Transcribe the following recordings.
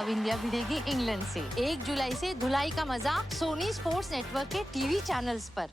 अब India भिड़ेगी England से। 1 जुलाई से धुलाई का मजा सोनी स्पोर्ट्स नेटवर्क के टीवी चैनल्स पर।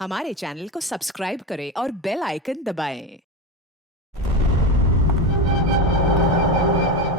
हमारे चैनल को सब्सक्राइब करें और बेल आइकन दबाएं।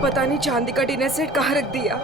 पता नहीं चांदी का डिनर सेट कहाँ रख दिया।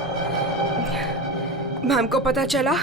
मैम को पता चला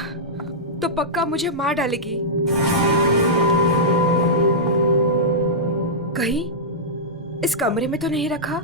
तो पक्का मुझे मार डालेगी। कहीं इस कमरे में तो नहीं रखा?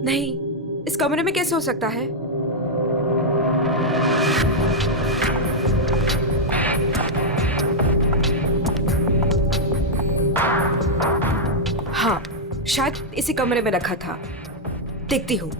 नहीं, इस कमरे में कैसे हो सकता है? हाँ, शायद इसी कमरे में रखा था। देखती हूँ।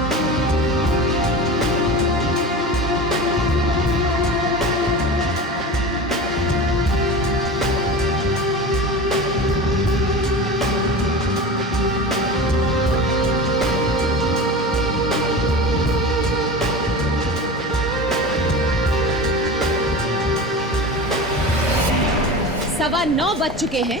सवा 9 बज चुके हैं।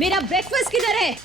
मेरा ब्रेकफास्ट किधर है?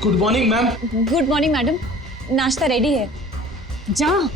Good morning ma'am. Good morning madam, नाश्ता रेडी है। जा।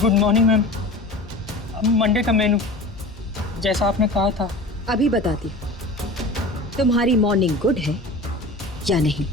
Good morning ma'am. मंडे का मेनू जैसा आपने कहा था। अभी बताती हूँ, तुम्हारी मॉर्निंग गुड है या नहीं?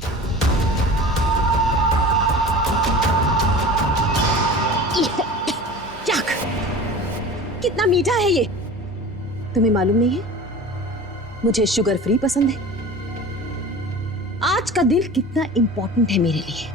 याक, कितना मीठा है ये। तुम्हें मालूम नहीं है मुझे शुगर फ्री पसंद है। आज का दिन कितना इंपॉर्टेंट है मेरे लिए,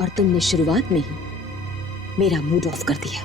और तुमने शुरुआत में ही मेरा मूड ऑफ कर दिया।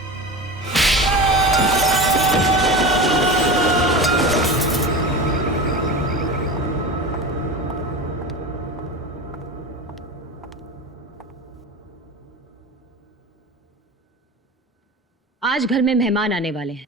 आज घर में मेहमान आने वाले हैं।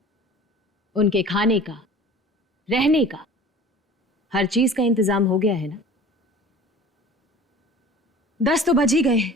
उनके खाने का, रहने का, हर चीज का इंतजाम हो गया है ना? 10 तो बज ही गए हैं।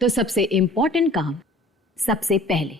तो सबसे इंपॉर्टेंट काम सबसे पहले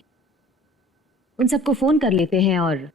उन सबको फोन कर लेते हैं और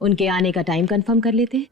उनके आने का टाइम कंफर्म कर लेते हैं।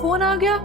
फोन आ गया।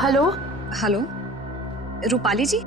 हेलो हेलो, रूपाली जी,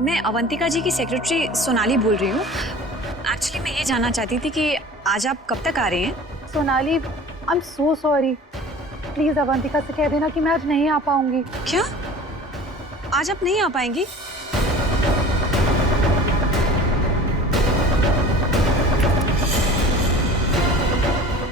मैं अवंतिका जी की सेक्रेटरी सोनाली बोल रही हूँ। एक्चुअली मैं ये जानना चाहती थी कि आज आप कब तक आ रहे हैं? Sonali, I am so sorry. Please Avantika से कह देना कि मैं आज नहीं आ पाऊंगी। क्या? आज आप नहीं आ पाएंगी?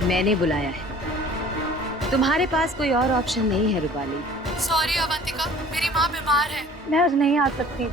मैंने बुलाया है, तुम्हारे पास कोई और ऑप्शन नहीं है रूपाली। सॉरी अवंतिका, मेरी माँ बीमार है। मैं आज नहीं आ सकती,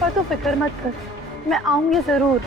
पर तू फिक्र मत कर, मैं आऊंगी जरूर।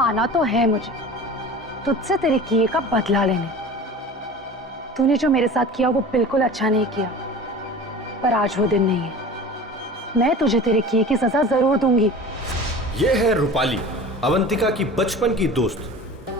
आना तो है मुझे, तुझसे तेरे किए का बदला लेने। तूने जो मेरे साथ किया वो बिल्कुल अच्छा नहीं किया, पर आज वो दिन नहीं है। मैं तुझे तेरे किए की सजा जरूर दूंगी। ये है रूपाली, अवंतिका की बचपन की दोस्त।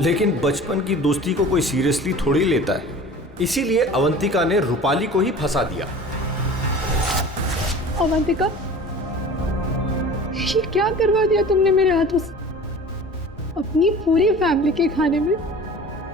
लेकिन बचपन की दोस्ती को कोई सीरियसली थोड़ी लेता है। इसीलिए अवंतिका ने रूपाली को ही फंसा दिया। अवंतिका, ये क्या करवा दिया तुमने मेरे हाथों से? अपनी पूरी फैमिली के खाने में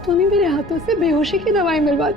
तुमने मेरे हाथों से बेहोशी की दवाई मिलवा दी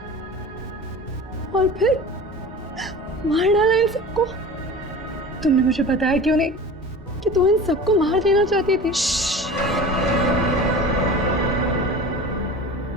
और फिर मार डाला इन सबको। तुमने मुझे बताया क्यों नहीं कि तुम इन सबको मार देना चाहती थी?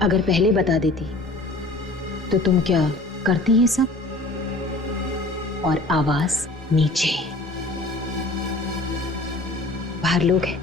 अगर पहले बता देती तो तुम क्या करती ये सब? और आवाज नीचे, बाहर लोग हैं,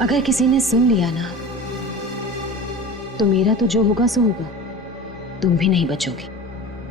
अगर किसी ने सुन लिया ना तो मेरा तो जो होगा सो होगा, तुम भी नहीं बचोगी।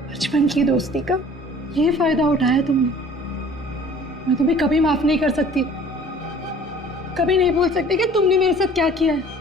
बचपन की दोस्ती का ये फायदा उठाया तुमने। मैं तुम्हें कभी माफ नहीं कर सकती, कभी नहीं भूल सकती कि तुमने मेरे साथ क्या किया है।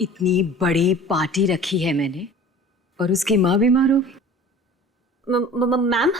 इतनी बड़ी पार्टी रखी है मैंने और उसकी माँ बीमार होगी। मैम,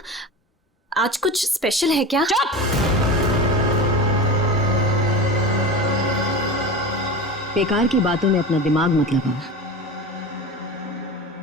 आज कुछ स्पेशल है क्या? चुप! बेकार की बातों में अपना दिमाग मत लगाओ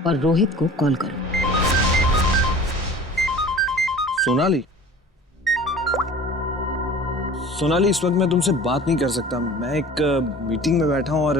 और रोहित को कॉल करो। सोनाली, इस वक्त मैं तुमसे बात नहीं कर सकता। मैं एक मीटिंग में बैठा हूँ और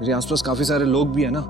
मेरे आसपास काफी सारे लोग भी है ना,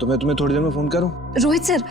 तो मैं तुम्हें थोड़ी देर में फोन करूँ? रोहित सर,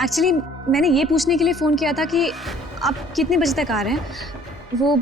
एक्चुअली मैंने ये पूछने के लिए फोन किया था कि आप कितने बजे तक आ रहे हैं। वो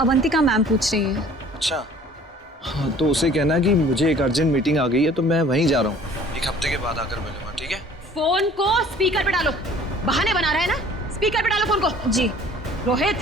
अवंतिका मैम पूछ रही हैं। अच्छा, हाँ, तो उसे कहना कि मुझे एक अर्जेंट मीटिंग आ गई है, तो मैं वहीं जा रहा हूँ। एक हफ्ते के बाद आकर मिलूंगा, ठीक है? फोन को स्पीकर पे डालो। बहाने बना रहा है ना, स्पीकर पे डालो फोन को। जी। रोहित,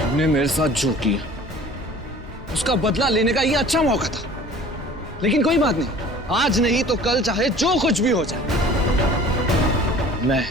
तुमने मेरे साथ जो किया उसका बदला लेने का ये अच्छा मौका था, लेकिन कोई बात नहीं, आज नहीं तो कल चाहे जो कुछ भी हो जाए, मैं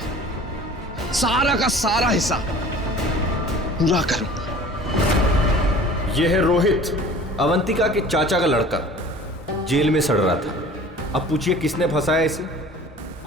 सारा का सारा हिस्सा पूरा करूंगा। यह है रोहित, अवंतिका के चाचा का लड़का, जेल में सड़ रहा था। अब पूछिए किसने फंसाया इसे?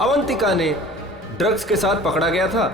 अवंतिका ने। ड्रग्स के साथ पकड़ा गया था,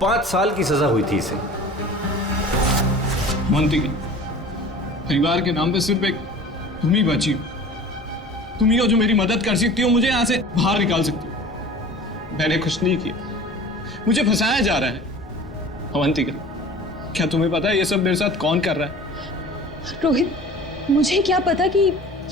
5 साल की सजा हुई थी इसे। अवंतिका, परिवार के नाम पे सिर्फ एक तुम ही बची हो। तुम ही हो जो मेरी मदद कर सकती हो, मुझे यहां से बाहर निकाल सकती हो। मैंने कुछ नहीं किया, मुझे फंसाया जा रहा है। अवंतिका, क्या तुम्हें पता है ये सब मेरे साथ कौन कर रहा है? रोहित, मुझे क्या पता कि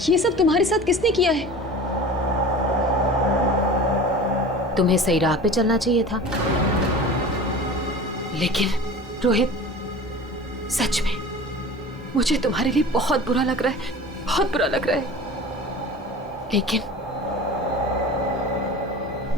ये सब तुम्हारे साथ किसने किया है। तुम्हें सही राह पे चलना चाहिए था, लेकिन रोहित, सच में मुझे तुम्हारे लिए बहुत बुरा लग रहा है, बहुत बुरा लग रहा है, लेकिन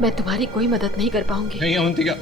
मैं तुम्हारी कोई मदद नहीं कर पाऊंगी। नहीं अवंतिका,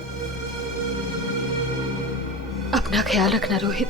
अपना ख्याल रखना रोहित।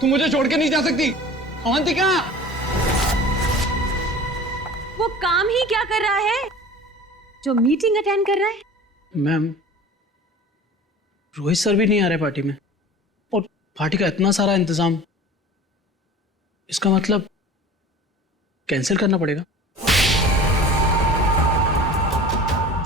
तुम मुझे छोड़ के नहीं जा सकती। अवंतिका, वो काम ही क्या कर रहा है जो मीटिंग अटेंड कर रहा है? मैम, रोहित सर भी नहीं आ रहे पार्टी में, और पार्टी का इतना सारा इंतजाम, इसका मतलब कैंसिल करना पड़ेगा।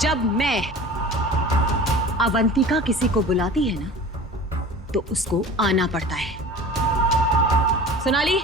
जब मैं अवंतिका किसी को बुलाती है ना तो उसको आना पड़ता है। सोनाली,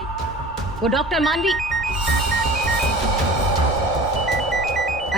वो डॉक्टर मानवी।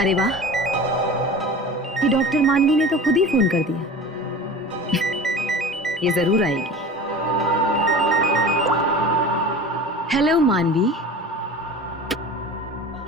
अरे वाह, ये डॉक्टर मानवी ने तो खुद ही फोन कर दिया। ये जरूर आएगी। हेलो मानवी।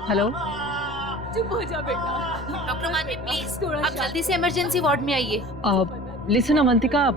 हेलो, डॉक्टर मानवी प्लीज आप जल्दी से इमरजेंसी वार्ड में आइए। लिसन अवंतिका,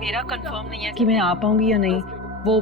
मेरा कंफर्म नहीं है कि मैं आ पाऊंगी या नहीं। वो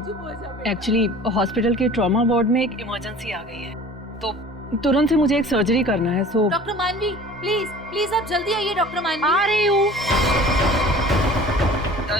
एक्चुअली हॉस्पिटल के ट्रॉमा वार्ड में एक इमरजेंसी आ गई है, तो तुरंत से मुझे एक सर्जरी करना है। सो डॉक्टर मानवी प्लीज प्लीज आप जल्दी आइए। डॉक्टर मानवी आ रही हूँ।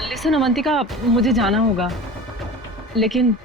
लिसन अवंतिका, मुझे जाना होगा, लेकिन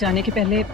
जाने के पहले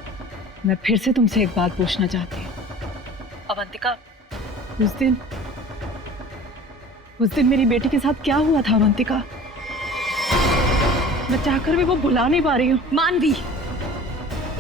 मैं फिर से तुमसे एक बात पूछना चाहती हूँ। अवंतिका, उस दिन मेरी बेटी के साथ क्या हुआ था अवंतिका? मैं चाहकर भी वो भुला नहीं पा रही हूँ। मानवी,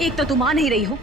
एक तो तुम आ नहीं रही हो,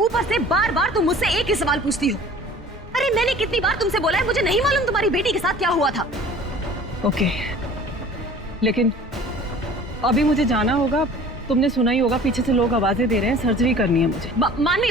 ऊपर से बार बार तुम मुझसे एक ही सवाल पूछती हो। अरे मैंने कितनी बार तुमसे बोला है मुझे नहीं मालूम तुम्हारी बेटी के साथ क्या हुआ था। ओके, लेकिन अभी मुझे जाना होगा। तुमने सुना ही होगा, पीछे से लोग आवाजें दे रहे हैं, सर्जरी करनी है मुझे। मानवी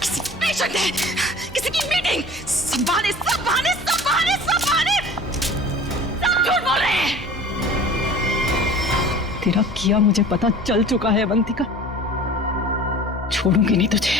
किसी पेशेंट है, किसी की मीटिंग। सब बहाने सब झूठ बोल रहे हैं। तेरा किया मुझे पता चल चुका है अवंतिका, छोड़ूंगी नहीं तुझे।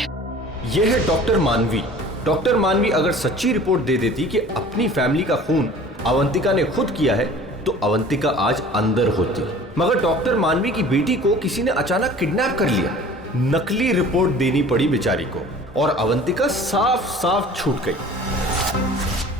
यह है डॉक्टर मानवी। डॉक्टर मानवी अगर सच्ची रिपोर्ट दे देती कि अपनी फैमिली का खून अवंतिका ने खुद किया है तो अवंतिका आज अंदर होती, मगर डॉक्टर मानवी की बेटी को किसी ने अचानक किडनैप कर लिया। नकली रिपोर्ट देनी पड़ी बेचारी को और अवंतिका साफ साफ छूट गई।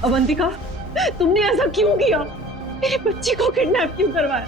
अवंतिका, तुमने ऐसा क्यों किया? मेरी बच्ची को किडनैप क्यों करवाया?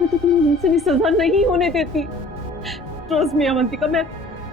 मैं तो तुम्हें वैसे भी सजा नहीं होने देती। ट्रस्ट मी अवंतिका, मैं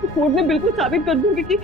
कोर्ट में बिल्कुल साबित कर दूंगी कि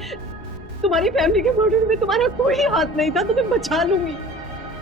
तुम्हारी फैमिली के मर्डर में तुम्हारा कोई हाथ नहीं था। तुम्हें बचा लूंगी।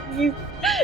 प्लीज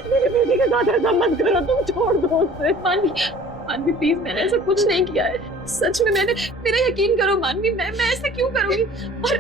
मेरी बेटी के साथ ऐसा मत करो, तुम छोड़ दो उसे। मानवी प्लीज, मैंने ऐसा कुछ नहीं किया है, सच में मेरा यकीन करो मानवी, मैं ऐसा क्यों करूंगी? और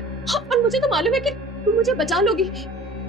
मुझे तो मालूम है कि तुम मुझे बचा लोगी,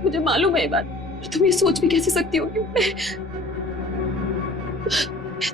मुझे मालूम है ये बात। और तुम ये सोच भी कैसे सकती हो कि मैं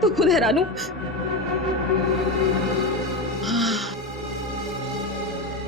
तो खुद हैरान हूं।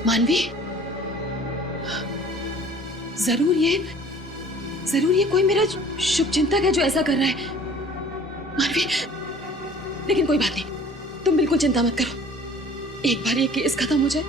मानवी, जरूर ये कोई मेरा शुभचिंतक है जो ऐसा कर रहा है। मानवी, लेकिन कोई बात नहीं, तुम बिल्कुल चिंता मत करो। एक बार ये केस खत्म हो जाए,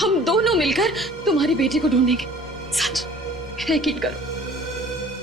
हम दोनों मिलकर तुम्हारी बेटी को ढूंढेंगे। सच, मेरा यकीन करो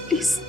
प्लीज।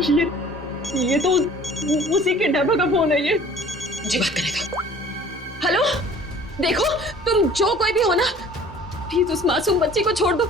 ये तो उसी के डब्बा का फोन है। ये मुझे बात करने दो। हेलो, देखो तुम जो कोई भी हो ना, प्लीज उस मासूम बच्ची को छोड़ दो।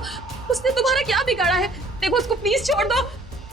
उसने तुम्हारा क्या बिगाड़ा है? देखो उसको प्लीज छोड़ दो।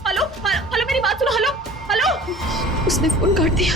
हेलो हेलो, मेरी बात सुनो। हेलो, उसने फोन काट दिया।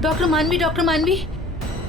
डॉक्टर मानवी,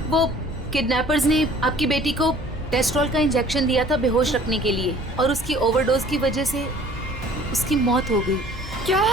वो किडनैपर्स ने आपकी बेटी को टेस्ट्रॉल का इंजेक्शन दिया था बेहोश रखने के लिए, और उसकी ओवरडोज की वजह से उसकी मौत हो गई। क्या?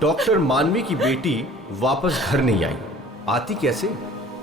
डॉक्टर मानवी की बेटी वापस घर नहीं आई। आती कैसे?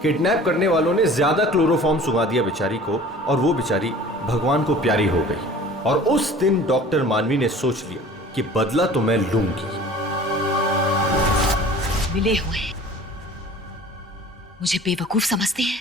किडनैप करने वालों ने ज्यादा क्लोरोफॉर्म सुंघा दिया बेचारी को और वो बेचारी भगवान को प्यारी हो गई। और उस दिन डॉक्टर मानवी ने सोच लिया कि बदला तो मैं लूंगी। मिले हुए मुझे बेवकूफ समझते हैं।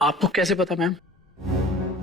आपको कैसे पता मैम?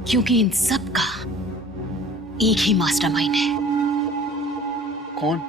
क्योंकि इन सब का एक ही मास्टरमाइंड है। कौन?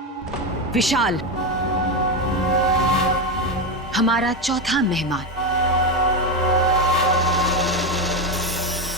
विशाल, हमारा चौथा मेहमान।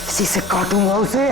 इसी से काटूंगा उसे।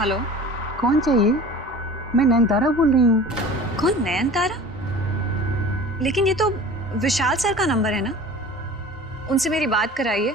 हेलो, कौन चाहिए? मैं नयनतारा बोल रही हूँ। कौन? नयनतारा? लेकिन ये तो विशाल सर का नंबर है ना, उनसे मेरी बात कराइए।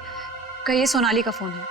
कहिए सोनाली का फोन है।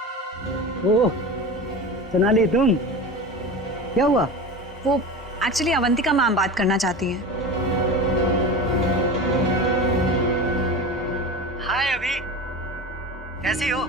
ओह सोनाली, तुम? क्या हुआ? वो एक्चुअली अवंतिका मैम बात करना चाहती हैं। हाय अभी, कैसी हो?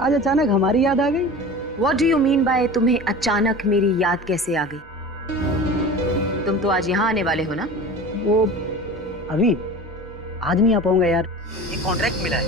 आज अचानक हमारी याद आ गई। What do you mean by तुम्हें अचानक मेरी याद कैसे आ गई? तुम तो आज यहाँ आने वाले हो ना? वो अभी आज नहीं आ पाऊंगा यार, एक कॉन्ट्रैक्ट मिला है,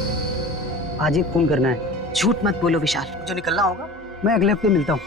आज एक फोन करना है। झूठ मत बोलो विशाल। जो निकलना होगा मैं अगले हफ्ते मिलता हूँ।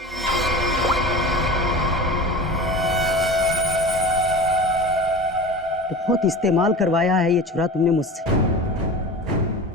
बहुत इस्तेमाल करवाया है ये छुरा तुमने मुझसे,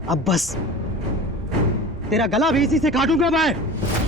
अब बस तेरा गला भी इसी से काटूंगा मैं।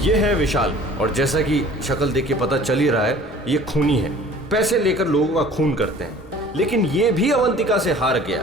ये है विशाल, और जैसा कि शक्ल देख के पता चल ही रहा है ये खूनी है। पैसे लेकर लोगों का खून करते हैं, लेकिन ये भी अवंतिका से हार गया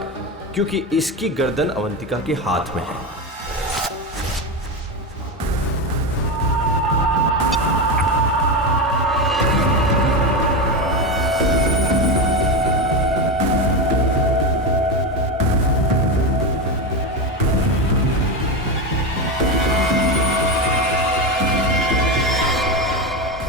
क्योंकि इसकी गर्दन अवंतिका के हाथ में है।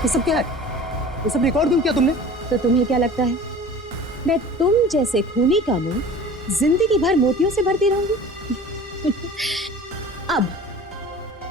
ये सब क्या है? ये सब रिकॉर्ड दूं क्या तुमने? तो तुम्हें क्या लगता है मैं तुम जैसे खूनी का मुंह जिंदगी भर मोतियों से भरती रहूंगी? अब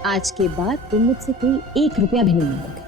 आज के बाद तुम मुझसे कोई 1 रुपया भी नहीं मांगोगे,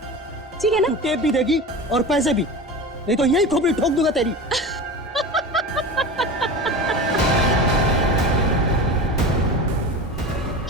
ठीक है ना? टेप भी देगी और पैसे भी, नहीं तो यही खोपड़ी ठोक दूंगा तेरी।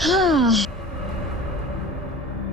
हाँ,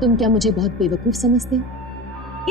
तुम क्या मुझे बहुत बेवकूफ समझते हो?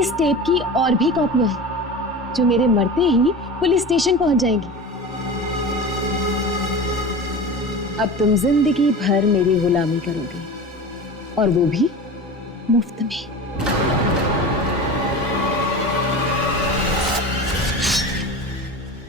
इस टेप की और भी कॉपियां हैं जो मेरे मरते ही पुलिस स्टेशन पहुंच जाएंगी। अब तुम जिंदगी भर मेरी गुलामी करोगे, और वो भी मुफ्त में।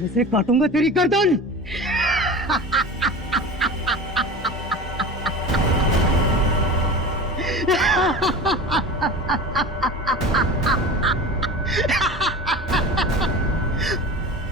ऐसे काटूंगा तेरी गर्दन।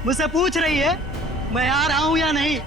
मुझसे पूछ रही है मैं आ रहा हूं या नहीं?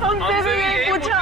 हमसे भी यही पूछा।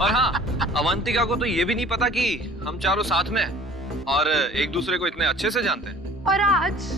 और हाँ, अवंतिका को तो ये भी नहीं पता कि हम चारों साथ में हैं और एक दूसरे को इतने अच्छे से जानते हैं। और आज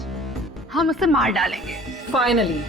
हम उसे मार डालेंगे फाइनली।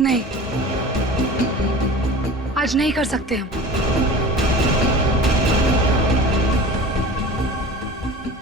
नहीं, आज नहीं कर सकते हम।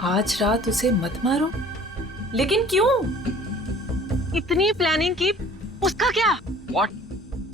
आज रात उसे मत मारो। लेकिन क्यों? इतनी प्लानिंग की, उसका क्या? What?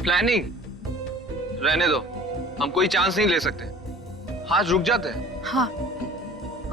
प्लानिंग? रहने दो, हम कोई चांस नहीं ले सकते। हाथ रुक जाते हैं। हाँ,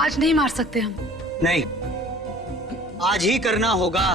आज नहीं मार सकते हम। नहीं, आज ही करना होगा।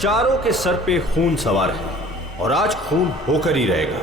चारों के सर पे खून सवार है और आज खून होकर ही रहेगा,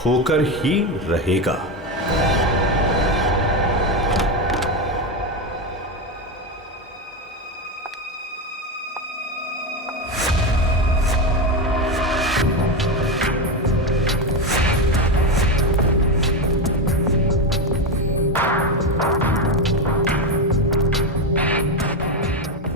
होकर ही रहेगा।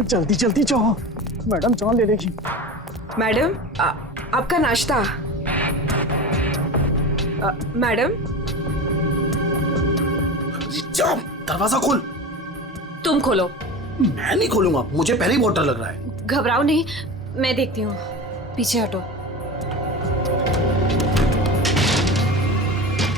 जल्दी जल्दी जाओ, मैडम जान ले लेगी। मैडम, आपका नाश्ता। मैडम, जाओ, दरवाजा खोल। तुम खोलो। मैं नहीं खोलूंगा, मुझे पहले ही बहुत डर लग रहा है। घबराओ नहीं, मैं देखती हूँ। पीछे हटो।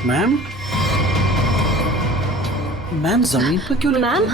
मैम, मैम जमीन पर क्यों? मैम,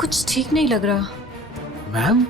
कुछ ठीक नहीं लग रहा। मैम,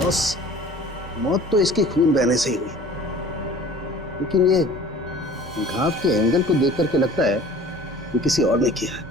बस मौत तो इसकी खून बहने से ही हुई, लेकिन ये घाव के एंगल को देख करके लगता है कि किसी और ने किया है।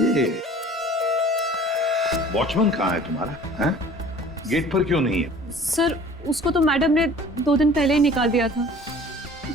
ये वॉचमैन कहाँ है तुम्हारा? हैं? गेट पर क्यों नहीं है? सर, उसको तो मैडम ने 2 दिन पहले ही निकाल दिया था।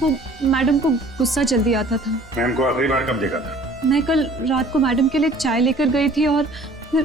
वो मैडम को गुस्सा जल्दी आता था। मैम को आखिरी बार कब देखा था? मैं कल रात को मैडम के लिए चाय लेकर गई थी और फिर...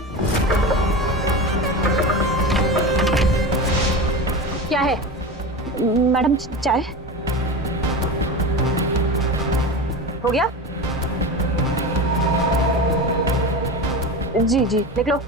क्या है मैडम? चाय हो गया? जी जी, देख लो।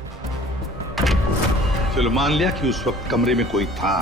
चलो मान लिया कि उस वक्त कमरे में कोई था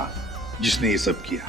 जिसने ये सब किया,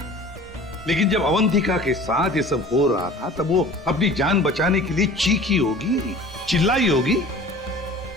लेकिन जब अवंतिका के साथ ये सब हो रहा था तब वो अपनी जान बचाने के लिए चीखी होगी, चिल्लाई होगी।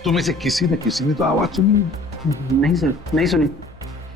तुम्हें से किसी न किसी ने तो आवाज सुनी? नहीं सर, नहीं सुनी।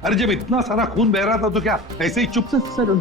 अरे जब इतना सारा खून बह रहा था तो क्या ऐसे ही चुप? सर,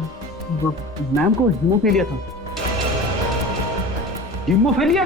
मैम को हीमोफीलिया था। हीमोफीलिया?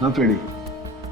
हाँ पेड़ी,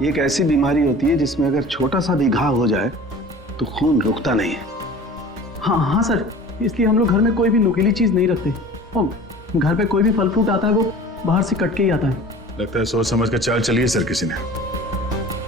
ये एक ऐसी बीमारी होती है जिसमें अगर छोटा सा भी घाव हो जाए तो खून रुकता नहीं है। हाँ हाँ सर, इसलिए हम लोग घर में कोई भी नुकीली चीज नहीं रखते। और घर पे कोई भी फल फ्रूट आता है वो बाहर से कट के ही आता है। लगता है सोच समझ कर चाल चलिए सर किसी ने।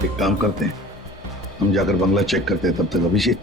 एक काम करते हैं, हम जाकर बंगला चेक करते हैं, तब तक अभिषेक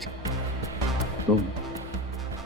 तो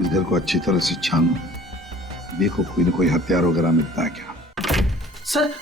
इस घर को अच्छी तरह से छानो, देखो कोई ना कोई हथियार वगैरह मिलता है क्या। सर,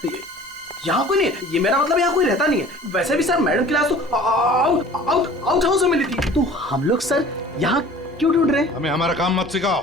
यहाँ कोई नहीं है, ये मेरा मतलब यहाँ कोई रहता नहीं है। वैसे भी सर मैडम की लाश तो आउट हाउस में मिली थी। तो हम लोग सर यहाँ क्यों ढूंढ रहे हैं? हमें हमारा काम मत सिखाओ।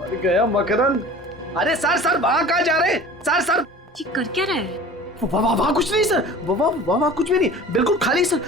मर गया मकरंद। अरे सर वहाँ कहाँ जा रहे हैं? सर ये कर क्या रहे हैं? वहाँ कुछ नहीं सर, वहाँ कुछ भी नहीं, बिल्कुल खाली सर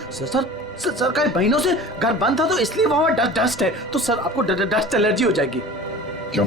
कई महीनों से घर बंद था तो इसलिए वहाँ डस्ट है। तो सर आपको डस्ट एलर्जी हो जाएगी। क्यों,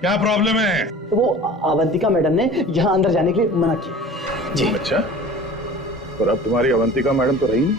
क्या प्रॉब्लम है? वो अवंतिका मैडम ने यहाँ अंदर जाने के लिए मना किया जी। अच्छा, पर अब तुम्हारी अवंतिका मैडम तो रही नहीं।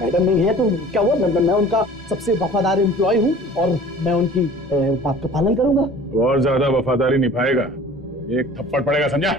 मैडम नहीं है तो क्या हुआ, मैं उनका सबसे वफादार एम्प्लॉय हूँ और मैं उनकी बात का पालन करूंगा। और ज्यादा वफादारी निभाएगा एक थप्पड़ पड़ेगा, समझा?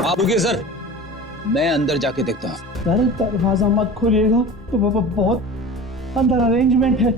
आप रुकिए सर, मैं अंदर जाके देखता हूँ। अरे दरवाजा मत खोलिएगा, तो बहुत अंदर अरेंजमेंट है।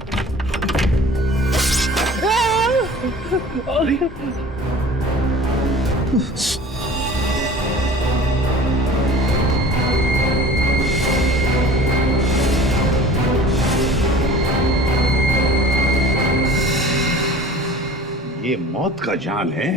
ये मौत का जाल है।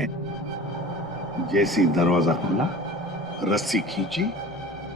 जैसी दरवाजा खुला, रस्सी खींची,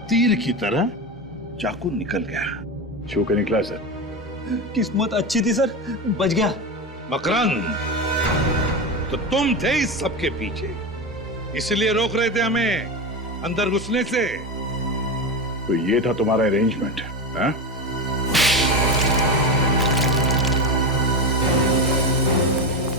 तीर की तरह चाकू निकल गया। छू के निकला सर। किस्मत अच्छी थी सर, बच गया। मकरंद, तो तुम थे इस सब के पीछे, इसलिए रोक रहे थे हमें अंदर घुसने से। तो ये था तुम्हारा अरेंजमेंट, हाँ?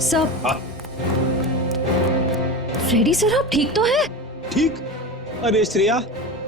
सर, फ्रेडी सर आप ठीक तो है? ठीक? अरे श्रेया,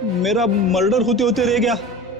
मेरा मर्डर होते होते रह गया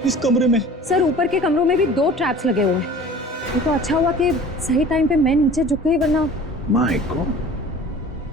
इस कमरे में। सर ऊपर के कमरों में भी 2 ट्रैप्स लगे हुए हैं। ये तो अच्छा हुआ कि सही टाइम पे मैं नीचे झुक गई, वरना माय गॉड,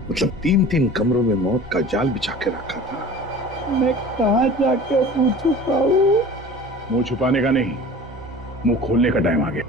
मतलब 3 कमरों में मौत का जाल बिछा के रखा था। मैं कहाँ जाके मुंह छुपाऊं? मुंह छुपाने का नहीं, मुंह खोलने का टाइम आ गया।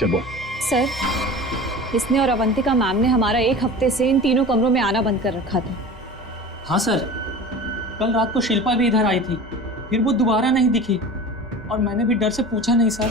चल बोल। सर, इसने और अवंतिका मैम ने हमारा 1 हफ्ते से इन 3 कमरों में आना बंद कर रखा था। हाँ सर, कल रात को शिल्पा भी इधर आई थी, फिर वो दोबारा नहीं दिखी और मैंने भी डर से पूछा नहीं सर।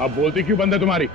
अब बोलती क्यों बंद है तुम्हारी?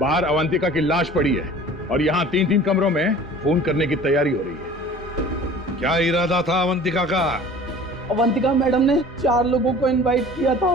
बाहर अवंतिका की लाश पड़ी है और यहाँ 3 कमरों में फोन करने की तैयारी हो रही है। क्या इरादा था अवंतिका का? अवंतिका मैडम ने 4 लोगों को इनवाइट किया था।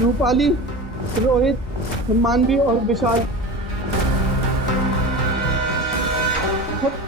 रूपाली, रोहित, मानवी और विशाल।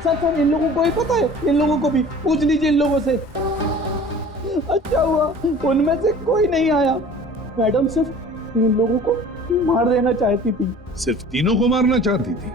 सर इन लोगों को ही पता है, इन लोगों को भी पूछ लीजिए इन लोगों से। अच्छा हुआ उनमें से कोई नहीं आया। मैडम सिर्फ इन लोगों को मार देना चाहती थी। सिर्फ तीनों को मारना चाहती थी?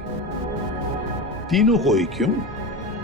तीनों को ही क्यों?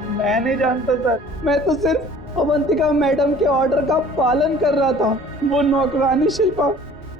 मैं नहीं जानता सर, मैं तो सिर्फ अवंतिका मैडम के ऑर्डर का पालन कर रहा था। वो नौकरानी शिल्पा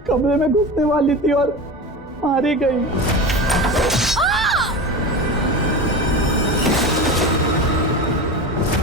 कमरे में घुसने वाली थी और मारी गई।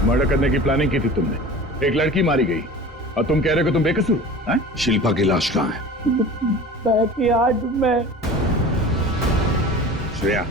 मर्डर करने की प्लानिंग की थी तुमने, एक लड़की मारी गई और तुम कह रहे हो कि तुम बेकसूर हैं? शिल्पा की लाश कहाँ है? बैकयार्ड में। श्रेया,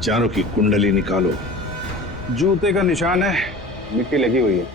चारों की कुंडली निकालो। जूते का निशान है, मिट्टी लगी हुई है।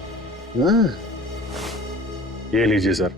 ये लीजिए सर,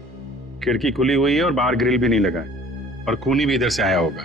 खिड़की खुली हुई है और बाहर ग्रिल भी नहीं लगा है और खूनी भी इधर से आया होगा।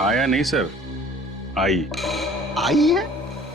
आया नहीं सर, आई है?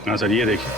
हाँ सर, ये देखिए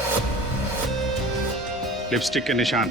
लिपस्टिक के निशान।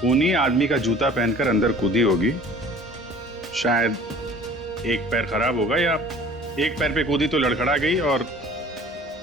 खूनी आदमी का जूता पहनकर अंदर कूदी होगी। शायद एक पैर खराब होगा या एक पैर पे कूदी तो लड़खड़ा गई और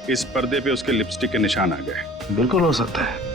इस पर्दे पे उसके लिपस्टिक के निशान आ गए। बिल्कुल हो सकता है।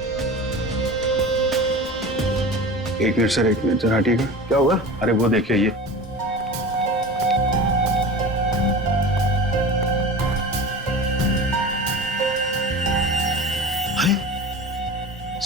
एक मिनट सर, एक मिनट सर, हटिएगा। क्या होगा? अरे वो देखिए, ये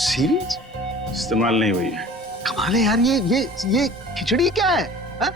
सीरीज इस्तेमाल नहीं हुई है। कमाल है यार, ये खिचड़ी क्या है? हा?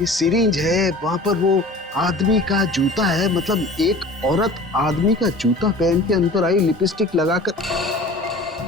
ये सिरिंज है, वहां पर वो आदमी का जूता है, मतलब एक औरत आदमी का जूता पहन के अंदर आई लिपस्टिक लगाकर।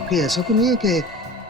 कि ऐसा तो नहीं है कि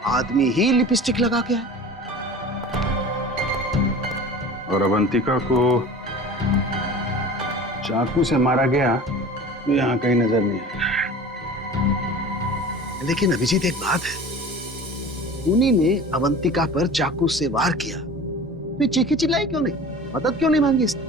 आदमी ही लिपस्टिक लगा के आए? और अवंतिका को चाकू से मारा गया तो यहाँ कहीं नजर नहीं आ रहा। लेकिन अभिजीत एक बात है, खूनी ने अवंतिका पर चाकू से वार किया, तो चीखी चिल्लाई क्यों नहीं? मदद क्यों नहीं मांगी इसने?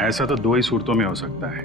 ऐसा तो दो ही सूरतों में हो सकता है।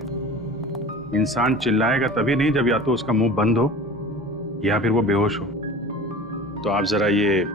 इंसान चिल्लाएगा तभी नहीं जब या तो उसका मुंह बंद हो या फिर वो बेहोश हो। तो आप जरा ये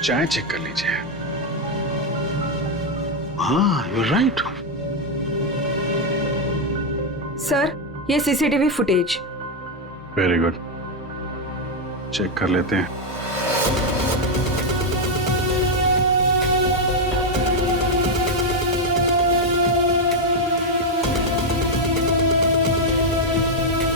चाय चेक कर लीजिए। हाँ, you're right. सर, ये CCTV footage. Very good, check कर लेते हैं।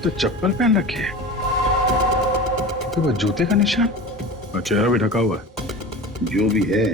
तो चप्पल पहन रखी है, तो वो जूते का निशान और चेहरा भी ढका हुआ है। जो भी है,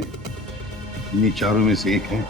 इन्हीं चारों में से एक है।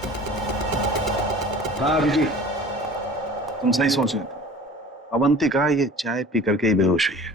हाँ अभिजीत, तुम सही सोच रहे थे। अवंतिका ये चाय पी करके ही बेहोश हुई है।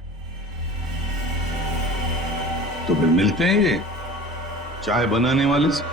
तो फिर मिलते हैं ये चाय बनाने वाले से।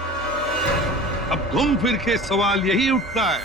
अब घूम फिर के सवाल यही उठता है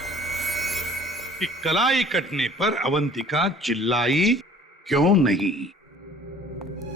कि कलाई कटने पर अवंतिका चिल्लाई क्यों नहीं?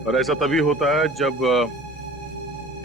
और ऐसा तभी होता है जब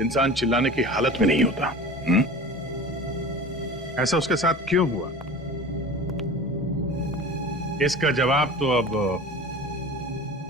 इंसान चिल्लाने की हालत में नहीं होता। ऐसा उसके साथ क्यों हुआ? इसका जवाब तो अब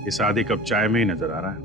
इस आधी कप चाय में ही नजर आ रहा है।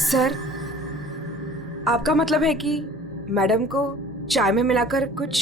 सर, आपका मतलब है कि मैडम को चाय में मिलाकर कुछ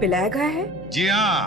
पिलाया गया है? जी हाँ,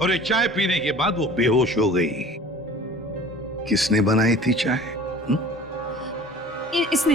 और ये चाय पीने के बाद वो बेहोश हो गई। किसने बनाई थी चाय? इसने।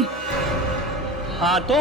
हाँ, तो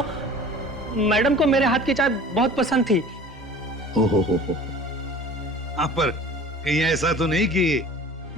मैडम को मेरे हाथ की चाय बहुत पसंद थी। ओहो हो। हाँ, पर कहीं ऐसा तो नहीं कि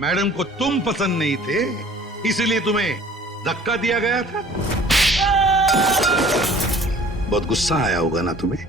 मैडम को तुम पसंद नहीं थे इसलिए तुम्हें धक्का दिया गया था? बहुत गुस्सा आया होगा ना तुम्हें?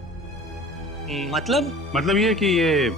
मतलब ये कि ये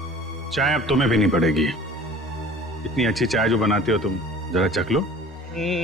चाय अब तुम्हें भी नहीं पड़ेगी। इतनी अच्छी चाय जो बनाते हो तुम, जरा चख लो।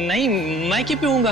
नहीं, मैं क्यों पीऊंगा?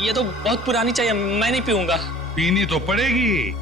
ये तो बहुत पुरानी चाय है, मैं नहीं पीऊंगा। पीनी तो पड़ेगी।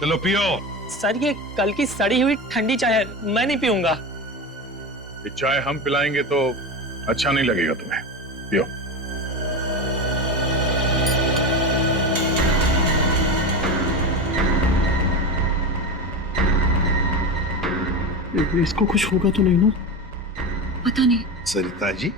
चलो पियो। सर, ये कल की सड़ी हुई ठंडी चाय है, मैं नहीं पीऊंगा। ये चाय हम पिलाएंगे तो अच्छा नहीं लगेगा तुम्हें। पियो। इसको कुछ होगा तो नहीं ना? पता नहीं। सरिता जी,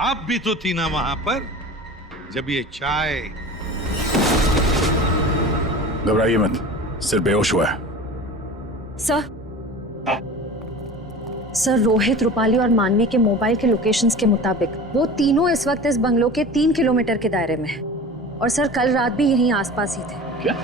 आप भी तो थी ना वहां पर जब ये चाय। घबराइए मत, सिर्फ बेहोश हुआ है। सर, रोहित, रूपाली और मानवी के मोबाइल के लोकेशंस के मुताबिक वो तीनों इस वक्त इस बंगलो के 3 किलोमीटर के दायरे में हैं। और सर, कल रात भी यहीं आसपास ही थे। क्या?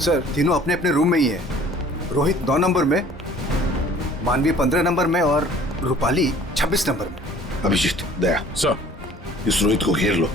सर, तीनों अपने अपने रूम में ही है। रोहित 9 नंबर में, मानवी 15 नंबर में और रूपाली 26 नंबर में। अभिजीत, दया सर, इस रोहित को घेर लो।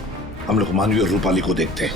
हम लोग मानवी और रूपाली को देखते हैं।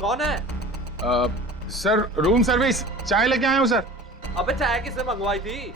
कौन है? Sir, room service. चाय लेके आए हो सर। अबे चाय किसने मंगवाई थी?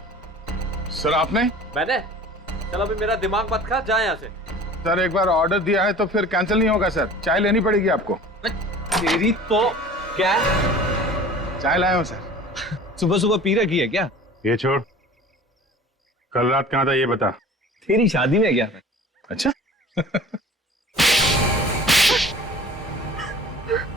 सर, आपने? मैंने। चलो अभी मेरा दिमाग मत खा, जा यहाँ से। सर, एक बार ऑर्डर दिया है तो फिर कैंसिल नहीं होगा सर। चाय लेनी पड़ेगी आपको। तेरी तो क्या? चाय लाया हूँ सर। सुबह सुबह पी रखी है क्या? ये छोड़, कल रात कहाँ था ये बता। तेरी शादी में गया था। अच्छा।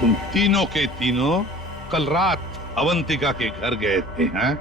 तुम तीनों के तीनों कल रात अवंतिका के घर गए थे, हैं?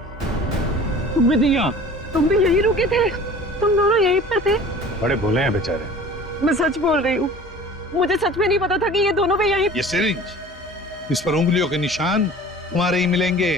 तुम भी थी यहाँ? तुम भी यहीं रुके थे? तुम दोनों यहीं पर थे? बड़े भोले हैं बेचारे। मैं सच बोल रही हूँ, मुझे सच में नहीं पता था कि ये दोनों भी यहीं। ये सिरिंज, इस पर उंगलियों के निशान तुम्हारे ही मिलेंगे,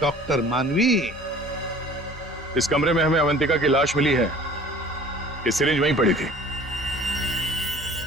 डॉक्टर मानवी। इस कमरे में हमें अवंतिका की लाश मिली है। ये सिरिंज वहीं पड़ी थी।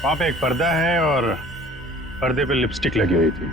वहां पे एक पर्दा है और पर्दे पे लिपस्टिक लगी हुई थी,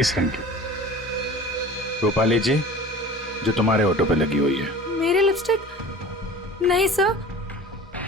इस रंग की। रूपाली जी, जो तुम्हारे ऑटो पे लगी हुई है। नहीं सर,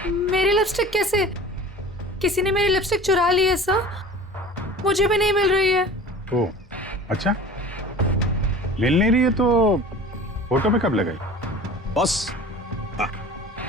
मेरी लिपस्टिक कैसे? किसी ने मेरी लिपस्टिक चुरा ली है सर, मुझे भी नहीं मिल रही है। ओह अच्छा, मिल नहीं रही है तो फोटो पे कब लगाई? बॉस,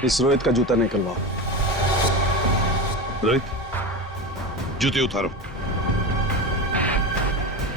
इस रोहित का जूता निकलवाओ। रोहित, जूते उतारो।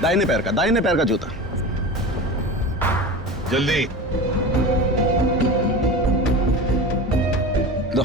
दाहिने पैर का जूता। जल्दी। दो।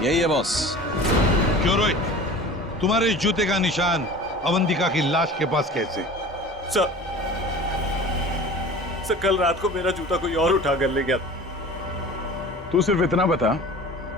यही है बॉस। क्यों रोहित, तुम्हारे जूते का निशान अवंतिका की लाश के पास कैसे? सर, कल रात को मेरा जूता कोई और उठा कर ले गया। तू सिर्फ इतना बता,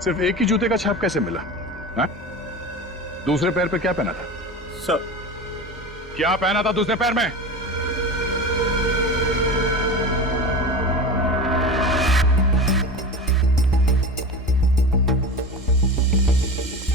सिर्फ एक ही जूते का छाप कैसे मिला? हा? दूसरे पैर पे क्या पहना था? सर, क्या पहना था दूसरे पैर में?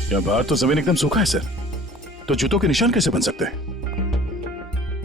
क्या बात, तो जमीन एकदम सूखा है सर, तो जूतों के निशान कैसे बन सकते हैं?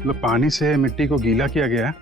मतलब पानी से मिट्टी को गीला किया गया है,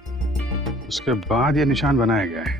उसके बाद ये निशान बनाया गया है।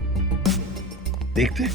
देखते।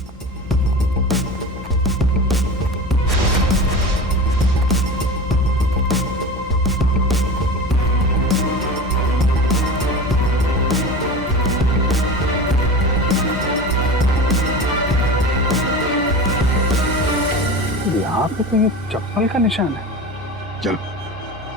यहाँ पे तो ये चप्पल का निशान है। चलो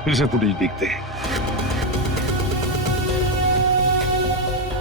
फिर से फुटेज देखते हैं।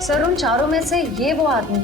सर, उन चारों में से ये वो आदमी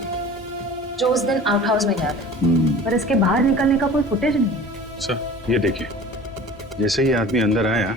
जो उस दिन आउट हाउस में गया था, पर इसके बाहर निकलने का कोई फुटेज नहीं है। सर ये देखिए, जैसे ये आदमी अंदर आया,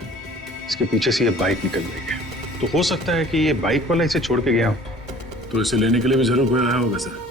इसके पीछे से ये बाइक निकल गई है, तो हो सकता है कि ये बाइक वाला इसे छोड़ के गया हो, तो इसे लेने के लिए भी जरूर कोई आया होगा सर।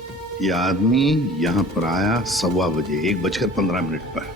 ये आदमी यहाँ पर आया 1:15 बजे, 1:15 पर,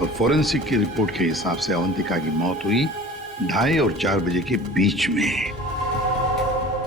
और फोरेंसिक की रिपोर्ट के हिसाब से अवंतिका की मौत हुई 2:30 और 4 बजे के बीच में।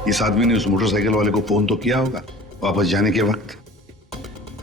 इस आदमी ने उस मोटरसाइकिल वाले को फोन तो किया होगा वापस जाने के वक्त।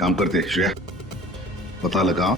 काम करते श्रेया, पता लगाओ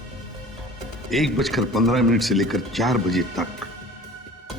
1:15 से लेकर 4 बजे तक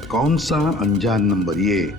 कौन सा अनजान नंबर, ये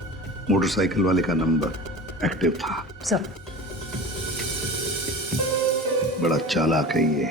मोटरसाइकिल वाले का नंबर एक्टिव था। सर, बड़ा चालाक है ये,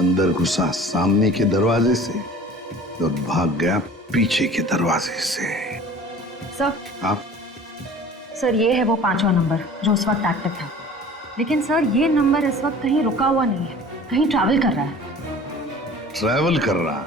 अंदर घुसा सामने के दरवाजे से और भाग गया पीछे के दरवाजे से। सर, आप? सर ये है वो 5वां नंबर जो उस वक्त एक्टिव था, लेकिन सर ये नंबर इस वक्त कहीं रुका हुआ नहीं है, कहीं ट्रैवल कर रहा है। ट्रैवल कर रहा है?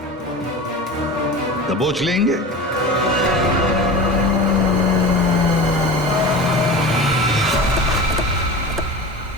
दबोच लेंगे।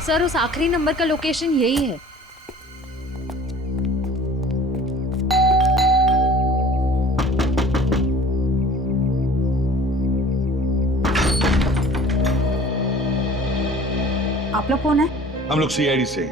सर, उस आखिरी नंबर का लोकेशन यही है। आप लोग कौन है? हम लोग सीआईडी से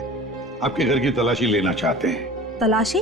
आपके घर की तलाशी लेना चाहते हैं। तलाशी?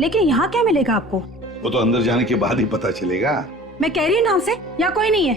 लेकिन यहाँ क्या मिलेगा आपको? वो तो अंदर जाने के बाद ही पता चलेगा। मैं कह रही हूँ नाम से, या कोई नहीं है?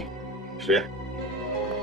श्रेया,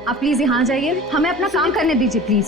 आप प्लीज यहाँ जाइए, हमें अपना काम करने दीजिए प्लीज।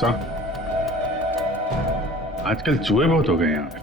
सर, आजकल चूहे बहुत हो गए यहाँ पे।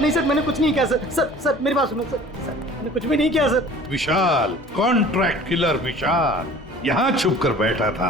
नहीं सर, मैंने कुछ नहीं किया सर। सर मेरी बात सुनो सर, मैंने कुछ भी नहीं किया सर। विशाल, कॉन्ट्रैक्ट किलर विशाल, यहाँ छुप कर बैठा था।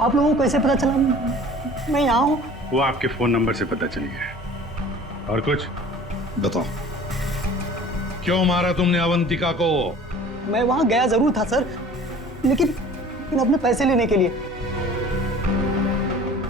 आप लोगों को कैसे पता चला मैं यहाँ हूँ? वो आपके फोन नंबर से पता चल गया। और कुछ बताओ, क्यों मारा तुमने अवंतिका को? मैं वहां गया जरूर था सर, लेकिन अपने पैसे लेने के लिए।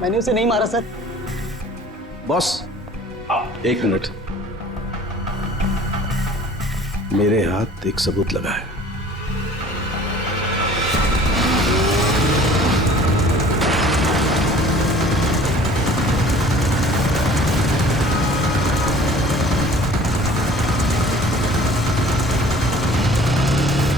मैंने उसे नहीं मारा सर। बॉस, 1 मिनट, मेरे हाथ एक सबूत लगा है।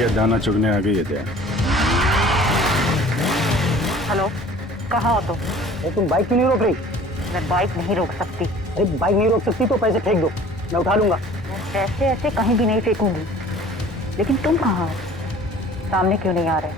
भैया दाना चुगने आ गई है क्या? हेलो, कहाँ हो तुम? तुम बाइक क्यों नहीं रोक रही? मैं बाइक नहीं रोक सकती। अरे बाइक नहीं रोक सकती तो पैसे फेंक दो, मैं उठा लूंगा। मैं पैसे ऐसे कहीं भी नहीं फेंकूंगी। लेकिन तुम कहाँ हो? सामने क्यों नहीं आ रहे?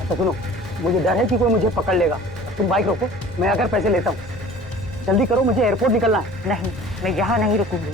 अच्छा सुनो, मुझे डर है कि कोई मुझे पकड़ लेगा। तुम बाइक रोको, मैं आकर पैसे लेता हूँ। जल्दी करो, मुझे एयरपोर्ट निकलना है। नहीं, मैं यहाँ नहीं रुकूंगी।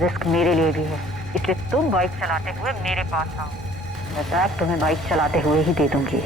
रिस्क मेरे लिए भी है, इसलिए तुम बाइक चलाते हुए मेरे पास आओ। मैं बैग तुम्हें बाइक चलाते हुए ही दे दूंगी।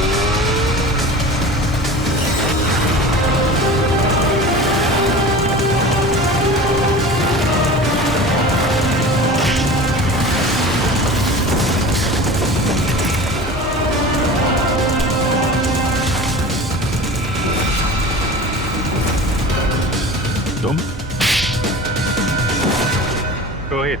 रोहित,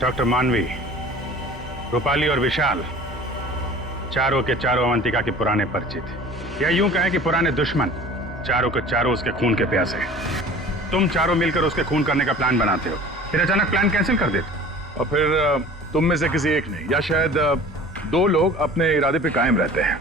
डॉक्टर मानवी, रूपाली और विशाल, चारों के चारों अवंतिका के पुराने परिचित, या यूं कहें कि पुराने दुश्मन। चारों के चारों उसके खून के प्यासे। तुम चारों मिलकर उसके खून करने का प्लान बनाते हो, फिर अचानक प्लान कैंसिल कर देते। और फिर तुम में से किसी एक ने या शायद दो लोग अपने इरादे पे कायम रहते हैं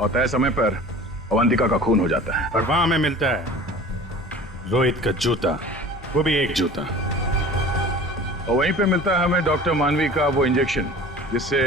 और तय समय पर अवंतिका का खून हो जाता है। और वहां हमें मिलता है रोहित का जूता, वो भी एक जूता। और वहीं पे मिलता है हमें डॉक्टर मानवी का वो इंजेक्शन जिससे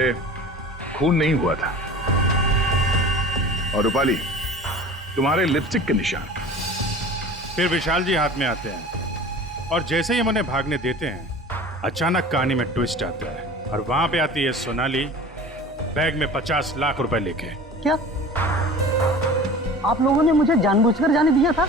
खून नहीं हुआ था। और रूपाली, तुम्हारे लिपस्टिक के निशान। फिर विशाल जी हाथ में आते हैं और जैसे ही हम उन्हें भागने देते हैं, अचानक कहानी में ट्विस्ट आता है और वहां पे आती है सोनाली, बैग में 50 लाख रुपए लेके। क्या आप लोगों ने मुझे जानबूझकर जाने दिया था?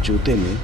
जूते में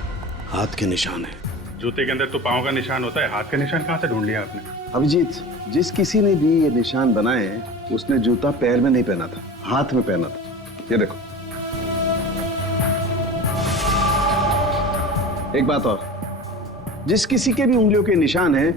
हाथ के निशान है। जूते के अंदर तो पाँव का निशान होता है, हाथ का निशान कहाँ से ढूंढ लिया आपने? अभिजीत, जिस किसी ने भी ये निशान बनाए उसने जूता पैर में नहीं पहना था, हाथ में पहना था। ये देखो। एक बात और, जिस किसी के भी उंगलियों के निशान है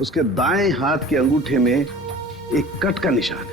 उसके दाएं हाथ के अंगूठे में एक कट का निशान है।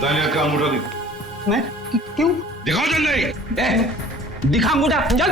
दाहिने हाथ का अंगूठा दिखा। मैं क्यों? दिखाओ जल्दी। दिखा अंगूठा, चल।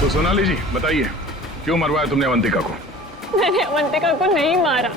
तो सोनाली जी बताइए, क्यों मरवाया तुमने अवंतिका को? मैंने अवंतिका को नहीं मारा,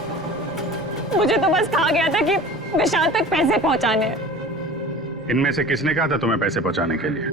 मुझे तो बस कहा गया था कि विशाल तक पैसे पहुंचाने हैं। इनमें से किसने कहा था तुम्हें पैसे पहुंचाने के लिए?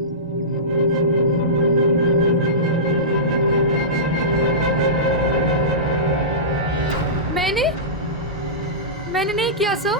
मैंने नहीं किया सर।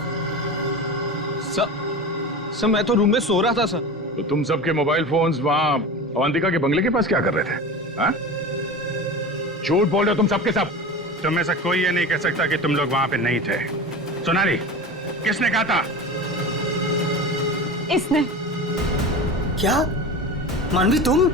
सर मैं तो रूम में सो रहा था सर। तो तुम सबके मोबाइल फोन्स वहां अवंतिका के बंगले के पास क्या कर रहे थे? हाँ? झूठ बोल रहे हो तुम सबके सब। तुम में से कोई ये नहीं कह सकता कि तुम लोग वहां पे नहीं थे। सोनाली, किसने कहा था? इसने। क्या मानवी तुम?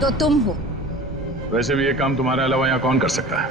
तो तुम हो। वैसे भी ये काम तुम्हारे अलावा यहाँ कौन कर सकता है?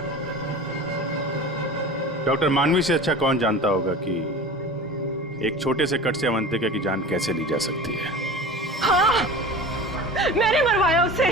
डॉक्टर मानवी से अच्छा कौन जानता होगा कि एक छोटे से कट से अवंतिका की जान कैसे ली जा सकती है। हाँ, मैंने मरवाया उसे,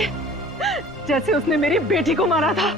जैसे उसने मेरी बेटी को मारा था।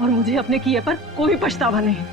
और मुझे अपने किए पर कोई पछतावा नहीं।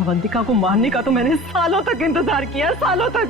अवंतिका को मारने का तो मैंने सालों तक इंतजार किया, सालों तक।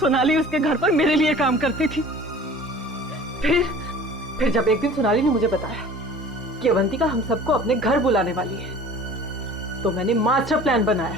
सोनाली उसके घर पर मेरे लिए काम करती थी। फिर जब एक दिन सोनाली ने मुझे बताया कि अवंतिका हम सबको अपने घर बुलाने वाली है, तो मैंने मास्टर प्लान बनाया।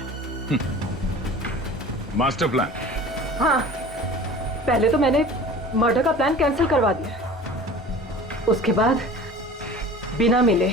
Master plan? हाँ, पहले तो मैंने मर्डर का प्लान कैंसिल करवा दिया। उसके बाद बिना मिले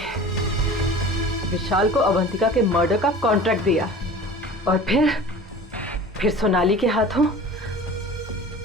विशाल को अवंतिका के मर्डर का कॉन्ट्रैक्ट दिया और फिर सोनाली के हाथों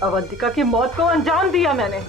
अवंतिका की मौत को अंजाम दिया मैंने।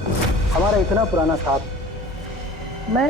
हमारा इतना पुराना साथ, मैं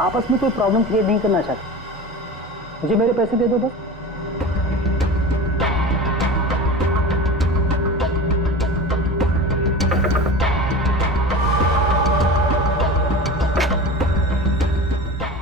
आपस में कोई प्रॉब्लम क्रिएट नहीं करना चाहता। मुझे मेरे पैसे दे दो बस।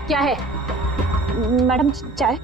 क्या है? मैडम चाय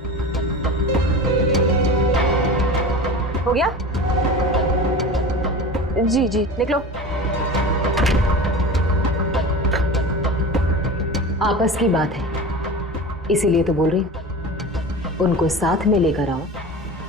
हो गया? जी जी निकलो। आपस की बात है, इसीलिए तो बोल रही हूँ। उनको साथ में लेकर आओ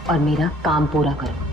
और मेरा काम पूरा करो।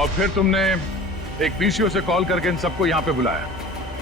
और फिर तुमने एक पीसीओ से कॉल करके इन सबको यहाँ पे बुलाया,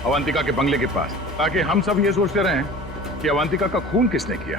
अवंतिका के बंगले के पास, ताकि हम सब ये सोचते रहें कि अवंतिका का खून किसने किया।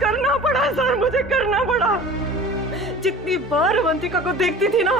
करना पड़ा सर, मुझे करना पड़ा। जितनी बार अवंतिका को देखती थी ना,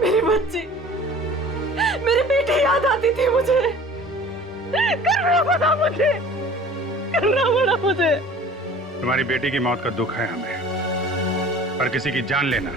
मेरी बच्ची, मेरी बेटी याद आती थी मुझे। करना पड़ा मुझे, करना पड़ा मुझे। तुम्हारी बेटी की मौत का दुख है हमें, पर किसी की जान लेना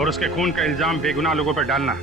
और उसके खून का इल्जाम बेगुनाह लोगों पर डालना,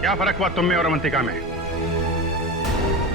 क्या फर्क हुआ तुम में और अवंतिका में?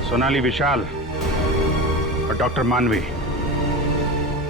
सोनाली, विशाल और डॉक्टर मानवी,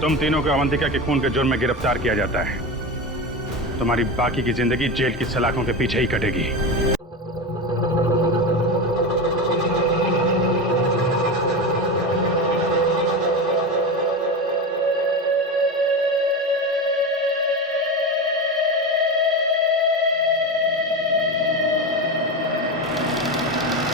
तुम तीनों को अवंतिका के खून के जुर्म में गिरफ्तार किया जाता है। तुम्हारी बाकी की जिंदगी जेल की सलाखों के पीछे ही कटेगी।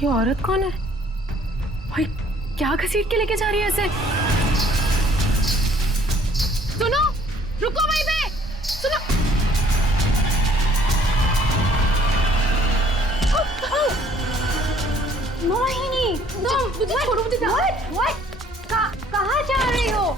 ये औरत कौन है? भाई क्या घसीट के लेके जा रही है ऐसे? सुनो, रुको वहीं पे, सुनो। मोहिनी, तुम मुझे छोड़ो, मुझे कहाँ जा रही हो?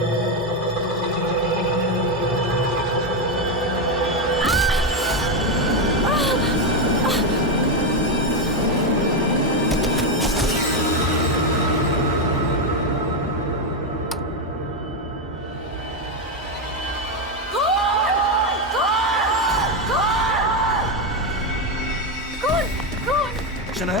शनाया,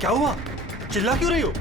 क्या हुआ? चिल्ला क्यों रही हो?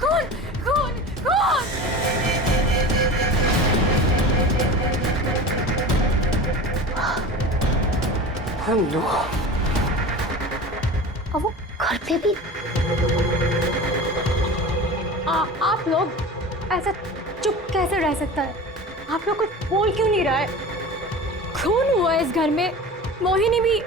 कौन? कौन? कौन? हेलो। अब वो घर पे भी आप लोग ऐसा चुप कैसे रह सकता है? आप लोग कुछ बोल क्यों नहीं रहा है? खून हुआ इस घर में। मोहिनी भी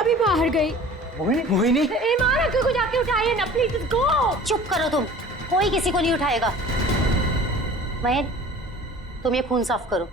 अभी बाहर गई। मोहिनी? इमारत को जाके उठाइए ना प्लीज। गो। चुप करो तुम। कोई किसी को नहीं उठाएगा। महेंद्र, तुम ये खून साफ करो।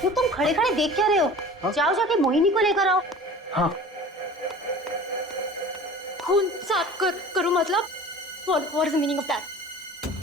क्यों तुम खड़े खड़े देख क्या रहे हो? जाओ जाके मोहिनी को लेकर आओ। हाँ। खून साफ करो मतलब? What is the meaning of that?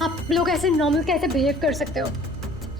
आप लोग ऐसे नॉर्मल कैसे बिहेव कर सकते हो?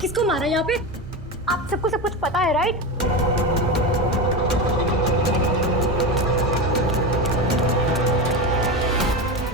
किसको मारा यहाँ पे? आप सबको सब कुछ पता है, राइट?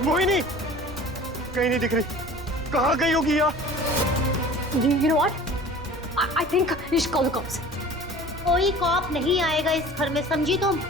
मोहिनी कहीं नहीं दिख रही। कहाँ गई होगी यार? You know what? I think you should call the cops. कोई कॉप नहीं आएगा इस घर में, समझी तुम?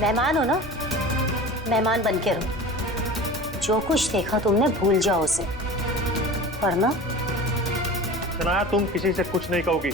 मेहमान हो ना, मेहमान बन के रहो। जो कुछ देखा तुमने भूल जाओ उसे, वरना सुना तुम किसी से कुछ नहीं कहोगी।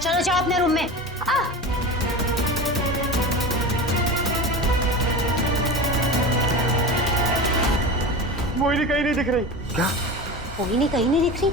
चलो जाओ अपने रूम में। मोहिनी कहीं नहीं दिख रही। क्या? मोहिनी कहीं नहीं दिख रही?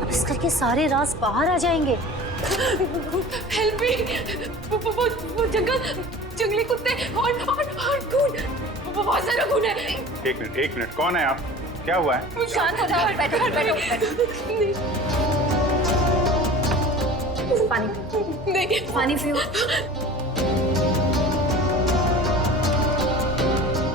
अब इस घर के सारे राज बाहर आ जाएंगे। Help me! वो जंगली कुत्ते और खून, बहुत सारा खून है। एक मिनट, कौन है आप? क्या हुआ है? शांत हो जाओ, बैठो। पानी पियो।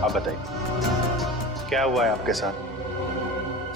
आप बताइए, क्या हुआ है आपके साथ?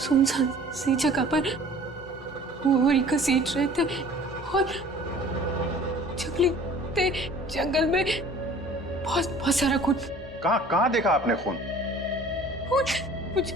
सुनसान सी जगह पर मोरी घसीट रहे थे और जंगल में बहुत सारा खून। कहाँ देखा आपने खून?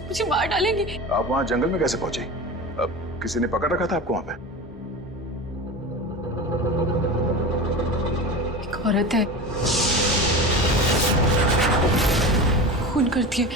मुझे मार डालेंगे। आप वहाँ जंगल में कैसे पहुंचे? अब किसी ने पकड़ रखा था आपको वहाँ पे? एक औरत है, खून करती है।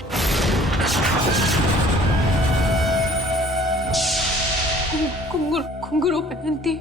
घुंघरू पहनती।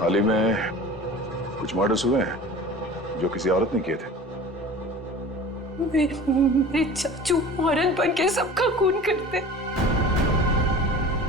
हाल ही में कुछ मर्डर्स हुए हैं जो किसी औरत ने किए थे। मेरे चाचू औरत बन के सबका खून करते।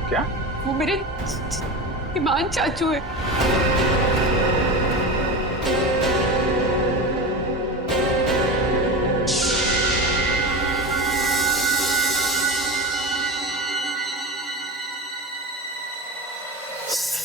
क्या? वो मेरे ईमान चाचू है।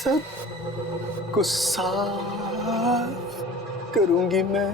सब को साफ करूंगी मैं।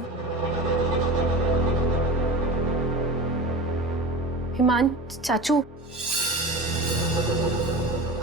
ईमान चाचू,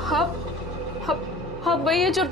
हाँ वही है जो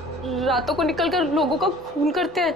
रातों को निकलकर लोगों का खून करते हैं।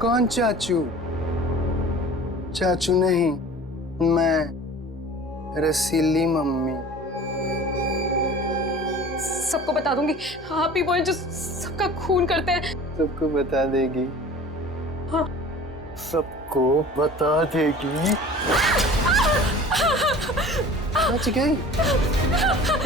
कौन चाचू? चाचू नहीं, मैं रसीली मम्मी। सबको बता दूंगी, आप ही वो हैं जो सबका खून करते हैं। सबको बता देगी? हाँ। सबको बता देगी? बच गई।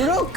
रुक।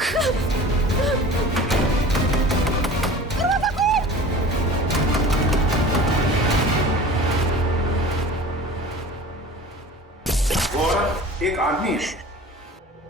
वो औरत एक आदमी है,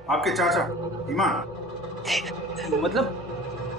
आपके चाचा ईमान। मतलब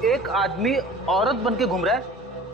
एक आदमी औरत बन के घूम रहा है,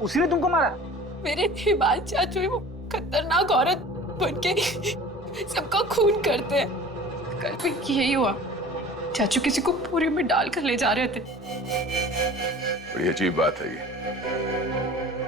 उसी ने तुमको मारा? मेरे ईमान चाचू वो खतरनाक औरत बन के सबका खून करते हैं। कल भी यही हुआ, चाचू किसी को पूरी में डालकर ले जा रहे थे। बड़ी अजीब बात है ये।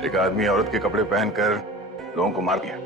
एक आदमी औरत के कपड़े पहनकर लोगों को मार दिया।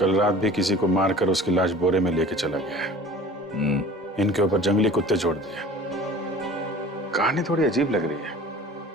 कल रात भी किसी को मारकर उसकी लाश बोरे में लेके चला गया है। इनके ऊपर जंगली कुत्ते छोड़ दिए। कहानी थोड़ी अजीब लग रही है।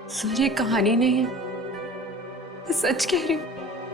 सर ये कहानी नहीं है, मैं सच कह रही हूँ।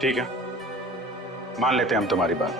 ठीक है, मान लेते हैं हम तुम्हारी बात।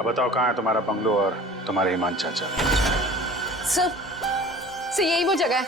अब बताओ, कहाँ है तुम्हारा बंगलो और तुम्हारे ईमान चाचा? सर यही वो जगह है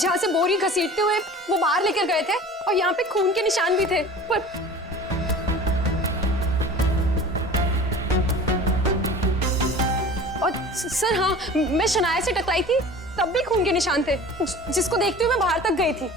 जहाँ से बोरी घसीटते हुए वो बाहर लेकर गए थे और यहाँ पे खून के निशान भी थे। पर और सर हाँ, मैं शनाया से टकराई थी, तब भी खून के निशान थे, जिसको देखते हुए मैं बाहर तक गई थी।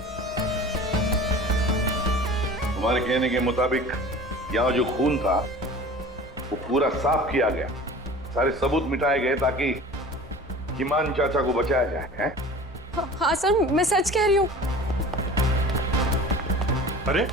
तुम्हारे कहने के मुताबिक यहाँ जो खून था वो पूरा साफ किया गया, सारे सबूत मिटाए गए ताकि ईमान चाचा को बचाया जाए, हैं? हाँ सर, मैं सच कह रही हूँ। अरे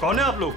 कौन है आप लोग?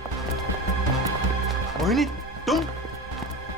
मोहिनी, तुम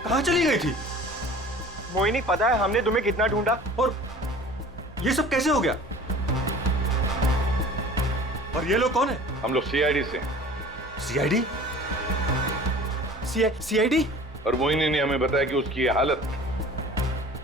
कहाँ चली गई थी? मोहिनी, पता है हमने तुम्हें कितना ढूंढा, और ये सब कैसे हो गया? और ये लोग कौन है? हम लोग सीआईडी से। सीआईडी? सीआईडी? और मोहिनी ने हमें बताया कि उसकी ये हालत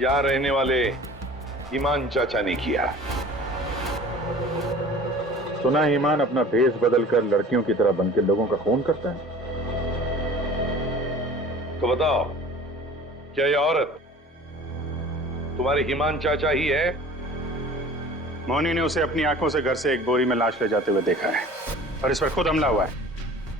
यहाँ रहने वाले ईमान चाचा ने किया। सुना ईमान अपना भेष बदलकर लड़कियों की तरह बनकर लोगों का खून करता है। तो बताओ, क्या ये औरत तुम्हारे ईमान चाचा ही है? मोहिनी ने उसे अपनी आंखों से घर से एक बोरी में लाश ले जाते हुए देखा है और इस पर खुद हमला हुआ है।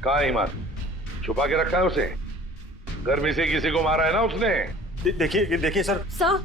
कहाँ है ईमान? छुपा के रखा है उसे? घर में से किसी को मारा है ना उसने? देखिए सर। सर,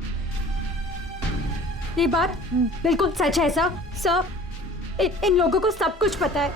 ये बात बिल्कुल सच है सर। सर, इन लोगों को सब कुछ पता है।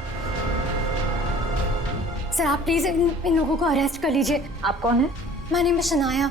सर, आप प्लीज इन लोगों को अरेस्ट कर लीजिए। आप कौन है? My name is Shanaya.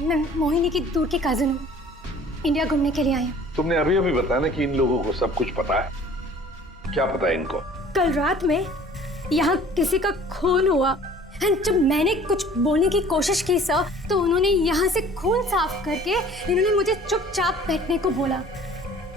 मैं मोहिनी की दूर की कजिन हूँ। इंडिया घूमने के लिए आई हूँ। तुमने अभी अभी बताया ना कि इन लोगों को सब कुछ पता है। क्या पता है इनको? कल रात में यहाँ किसी का खून हुआ। जब मैंने कुछ बोलने की कोशिश की सर, तो उन्होंने यहाँ से खून साफ करके इन्होंने मुझे चुपचाप बैठने को बोला।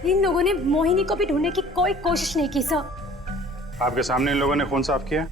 इन लोगों ने मोहिनी को भी ढूंढने की कोई कोशिश नहीं की सर। आपके सामने इन लोगों ने खून साफ किया?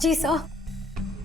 जी सर,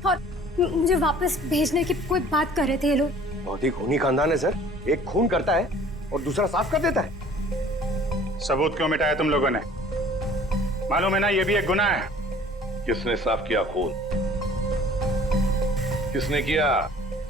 और मुझे वापस भेजने की कोई बात कर रहे थे ये लोग। बहुत ही खूनी खानदान है सर। एक खून करता है और दूसरा साफ कर देता है। सबूत क्यों मिटाया तुम लोगों ने? मालूम है ना ये भी एक गुनाह है। किसने साफ किया खून? किसने किया?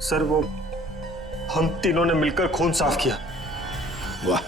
सर, वो हम तीनों ने मिलकर खून साफ किया। वाह।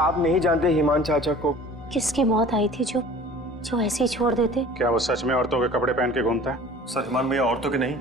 आप नहीं जानते ईमान चाचा को? किसकी मौत आई थी जो ऐसे ही छोड़ देते? क्या वो सच में औरतों के कपड़े पहन के घूमता है? सर, ईमान भैया औरतों के नहीं,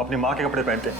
अपनी माँ के कपड़े पहनते हैं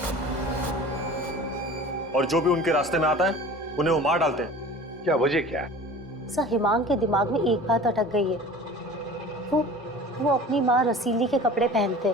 और जो भी उनके रास्ते में आता है उन्हें वो मार डालते हैं। क्या वजह क्या है? सर, हिमांग के दिमाग में एक बात अटक गई है। वो अपनी माँ रसीली के कपड़े पहनते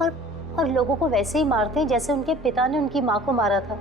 और लोगों को वैसे ही मारते हैं जैसे उनके पिता ने उनकी माँ को मारा था।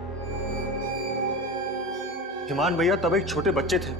ईमान भैया तब एक छोटे बच्चे थे।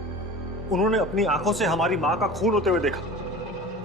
उन्होंने अपनी आंखों से हमारी माँ का खून होते हुए देखा।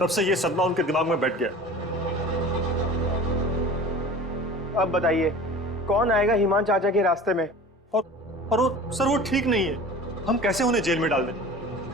तब से ये सदमा उनके दिमाग में बैठ गया। अब बताइए, कौन आएगा ईमान चाचा के रास्ते में? और वो सर, वो ठीक नहीं है। हम कैसे उन्हें जेल में डाल दें?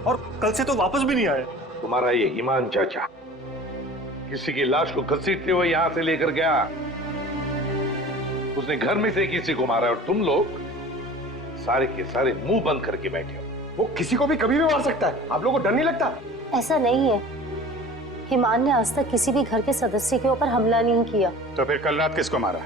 और कल से तो वापस भी नहीं आए। तुम्हारा ये ईमान चाचा किसी की लाश को घसीटते हुए यहां से लेकर गया। उसने घर में से किसी को मारा और तुम लोग सारे के सारे मुंह बंद करके बैठे हो। वो किसी को भी कभी भी मार सकता है। आप लोगों को डर नहीं लगता? ऐसा नहीं है। हिमान ने आज तक किसी भी घर के सदस्य के ऊपर हमला नहीं किया। तो फिर कल रात किसको मारा?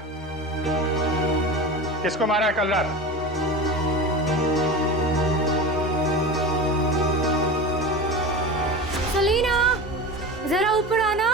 किसको मारा है कल रात? सलीना, जरा ऊपर आना।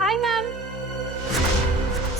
Hi ma'am.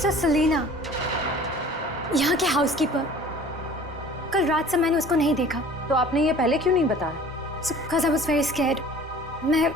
सर, सलीना यहाँ के हाउसकीपर। कल रात से मैंने उसको नहीं देखा। तो आपने ये पहले क्यों नहीं बताया? Because I was very scared. मैं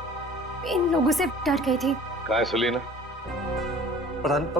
इन लोगों से डर गई थी। कहाँ है सलीना?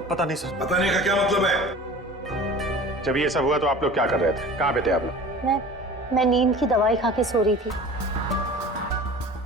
पता नहीं सर। बताने का क्या मतलब है? जब ये सब हुआ तो आप लोग क्या कर रहे थे? कहाँ पे थे आप लोग? मैं नींद की दवाई खा के सो रही थी।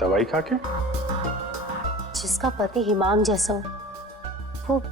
दवाई खा के? जिसका पति हिमांग जैसा हो,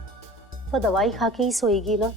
वो दवाई खा के ही सोएगी ना।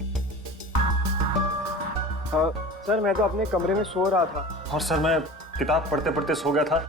सर, मैं तो अपने कमरे में सो रहा था और सर मैं किताब पढ़ते पढ़ते सो गया था।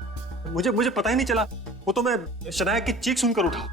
मुझे पता ही नहीं चला। वो तो मैं शनाया की चीख सुनकर उठा।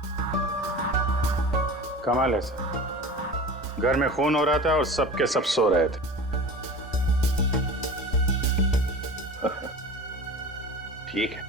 कमाल है सर, घर में खून हो रहा था और सबके सब सो रहे थे। ठीक है,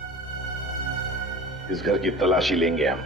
इस घर की तलाशी लेंगे हम।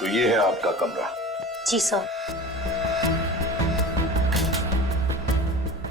तो ये है आपका कमरा। जी सर।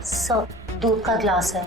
सर, दूध का ग्लास है।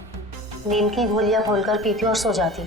नींद की गोलियां खोलकर पीती और सो जाती।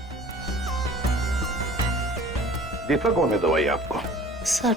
देता कौन है दवाई आपको? सर,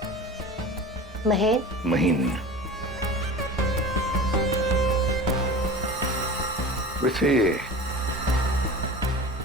महीन। वैसे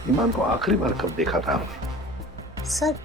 ईमान को आखिरी बार कब देखा था आपने? सर,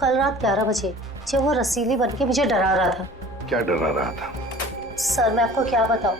कल रात 11 बजे जब वो रसीली बन के मुझे डरा रहा था। क्या डरा रहा था? सर मैं आपको क्या बताऊं,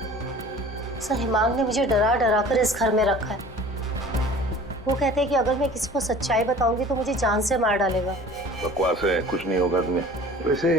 सर हिमांग ने मुझे डरा डरा कर इस घर में रखा है। वो कहते हैं कि अगर मैं किसी को सच्चाई बताऊंगी तो मुझे जान से मार डालेगा। बकवास है, कुछ नहीं होगा तुम्हें। वैसे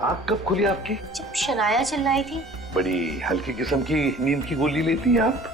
आँख कब खुली आपकी? जब शनाया चिल्लाई थी। बड़ी हल्की किस्म की नींद की गोली लेती हैं आप।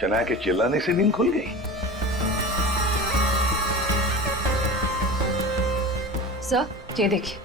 शनाया के चिल्लाने से नींद खुल गई? सर ये देखिए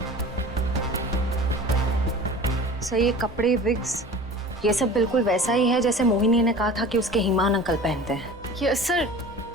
सर, ये कपड़े, विग्स, ये सब बिल्कुल वैसा ही है जैसे मोहिनी ने कहा था कि उसके हिमान अंकल पहनते हैं। यस सर,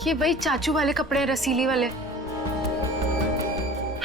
ये वही चाचू वाले कपड़े, रसीली वाले।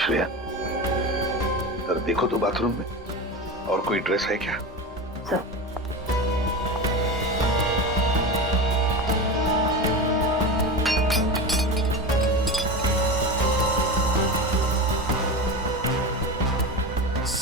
श्रेया, सर देखो तो बाथरूम में और कोई ड्रेस है क्या? सर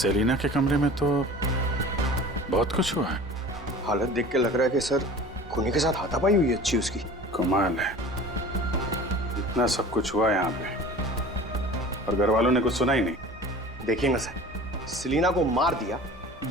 सेलिना के कमरे में तो बहुत कुछ हुआ है। हालत देख के लग रहा है कि सर खूनी के साथ हाथापाई हुई अच्छी उसकी। कमाल है, इतना सब कुछ हुआ यहाँ पे और घर वालों ने कुछ सुना ही नहीं। देखिए ना सर, सेलिना को मार दिया,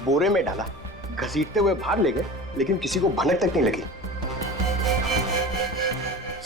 बोरे में डाला, घसीटते हुए बाहर ले गए, लेकिन किसी को भनक तक नहीं लगी।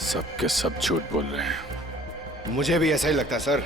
सब के सब झूठ बोल रहे हैं। मुझे भी ऐसा ही लगता है सर।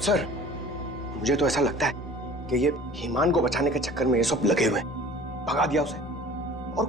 सर मुझे तो ऐसा लगता है कि ये हिमान को बचाने के चक्कर में ये सब लगे हुए हैं। भगा दिया उसे, और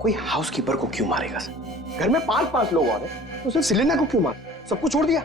कोई हाउसकीपर को क्यों मारेगा सर? घर में 5-5 लोग और हैं, तो सिर्फ सेलिना को क्यों मार? सबको छोड़ दिया।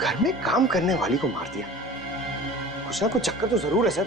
घर में काम करने वाली को मार दिया। कुछ ना कुछ चक्कर तो जरूर है सर।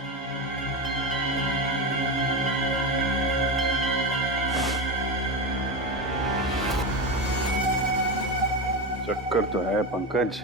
चक्कर तो है पंकज।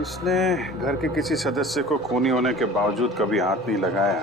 इसने घर के किसी सदस्य को खूनी होने के बावजूद कभी हाथ नहीं लगाया।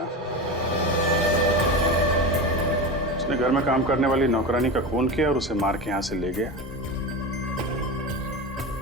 उसने घर में काम करने वाली नौकरानी का खून किया और उसे मार के यहां से ले गया,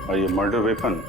और ये मर्डर वेपन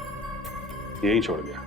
यहीं छोड़ गया।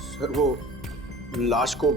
सर वो लाश को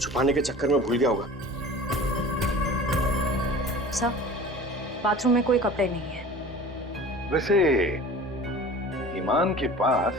छुपाने के चक्कर में भूल गया होगा। सर बाथरूम में कोई कपड़े नहीं है। वैसे ईमान के पास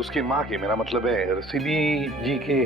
उसकी माँ के, मेरा मतलब है रसीली जी के,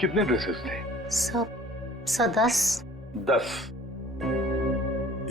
कितने ड्रेसेस थे? सब 10।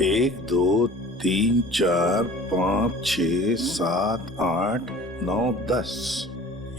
1 2 3 4 5 6 7 8 9 10।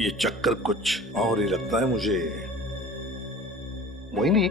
ये चक्कर कुछ और ही लगता है मुझे। मोहिनी,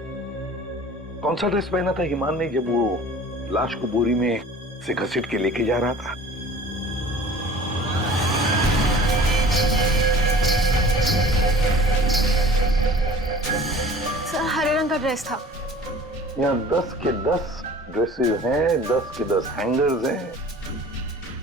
कौन सा ड्रेस पहना था ईमान ने जब वो लाश को बोरी में से घसीट के लेके जा रहा था? सर हरे रंग का ड्रेस था। यहाँ 10 के 10 ड्रेसेस हैं, 10 के 10 हैंगर्स हैं,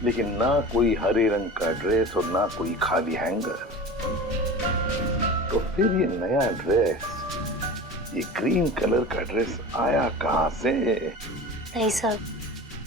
लेकिन ना कोई हरे रंग का ड्रेस और ना कोई खाली हैंगर। तो फिर ये नया ड्रेस, ये ग्रीन कलर का ड्रेस आया कहाँ से? नहीं सर,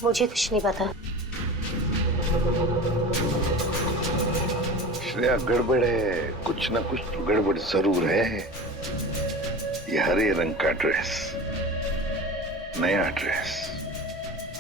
मुझे कुछ नहीं पता। श्रेया, गड़बड़ है, कुछ ना कुछ तो गड़बड़ जरूर है। ये हरे रंग का ड्रेस, नया ड्रेस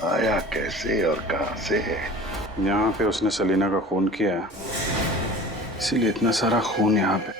आया कैसे और कहां से? यहाँ पे उसने सेलिना का खून किया, इसीलिए इतना सारा खून यहाँ पे।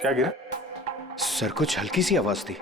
क्या गिरा? सर कुछ हल्की सी आवाज थी।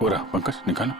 पूरा पंकज निकालो।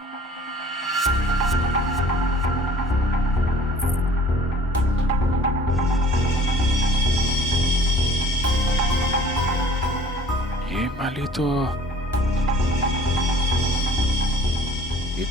ये माली तो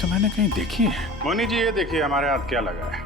मैंने कहीं देखी है। मोनी जी, ये देखिए हमारे हाथ क्या लगा है।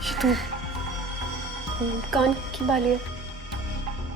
ये तो कान की बाली है।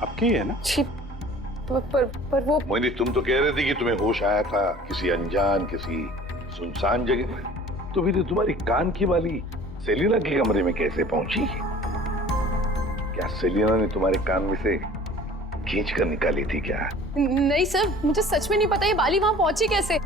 आपकी है ना? पर वो मोहिनी, तुम तो कह रहे थे कि तुम्हें होश आया था किसी अनजान, किसी सुनसान जगह में, तो फिर तुम्हारी कान की बाली सेलिना के कमरे में कैसे पहुंची? क्या सेलिना ने तुम्हारे कान में से खींच कर निकाली थी क्या? नहीं सर, मुझे सच में नहीं पता ये बाली वहां पहुंची कैसे।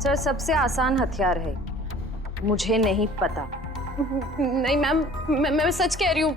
सर सबसे आसान हथियार है, मुझे नहीं पता। नहीं मैम, मैं सच कह रही हूँ।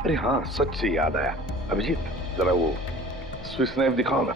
अरे हाँ, सच से याद आया, अभिजीत जरा वो स्विस नाइफ दिखाओ ना।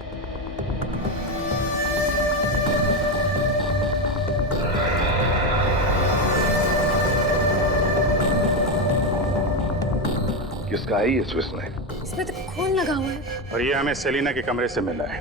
किसका है ये स्विस नाइफ? इसमें तो खून लगा हुआ है। और ये हमें सेलिना के कमरे से मिला है।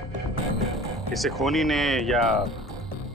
इसे खूनी ने या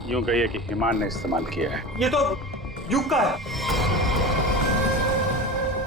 यूं कहिए कि हिमान ने इस्तेमाल किया है। ये तो युग का है।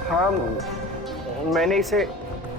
हाँ, मैंने इसे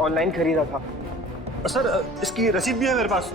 ऑनलाइन खरीदा था। सर इसकी रसीद भी है मेरे पास,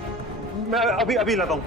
मैं अभी अभी लाता हूँ।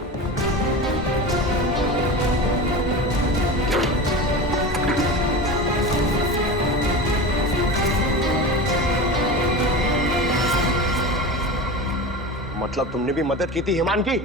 मतलब तुमने भी मदद की थी हिमान की?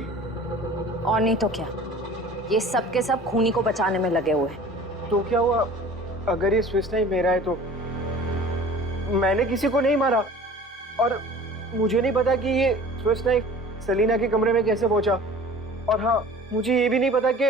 और नहीं तो क्या, ये सब के सब खूनी को बचाने में लगे हुए। तो क्या हुआ अगर ये स्विस नाइफ मेरा है तो? मैंने किसी को नहीं मारा और मुझे नहीं पता कि ये स्विस नाइफ सेलिना के कमरे में कैसे पहुंचा। और हाँ, मुझे ये भी नहीं पता कि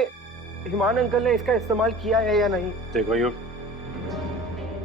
हिमान अंकल ने इसका इस्तेमाल किया है या नहीं। देखो युग,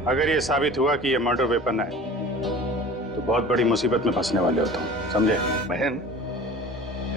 अगर ये साबित हुआ कि ये मर्डर वेपन है तो बहुत बड़ी मुसीबत में फंसने वाले हो तुम, समझे? बहन,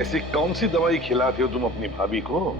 ऐसी कौन सी दवाई खिलाते हो तुम अपनी भाभी को?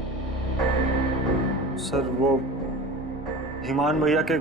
सर वो हिमान भैया के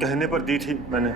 कहने पर दी थी मैंने।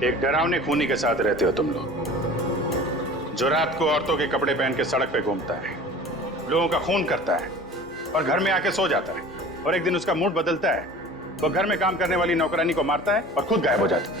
एक डरावने खूनी के साथ रहते हो तुम लोग, जो रात को औरतों के कपड़े पहन के सड़क पे घूमता है, लोगों का खून करता है और घर में आके सो जाता है, और एक दिन उसका मूड बदलता है, वो घर में काम करने वाली नौकरानी को मारता है और खुद गायब हो जाता है।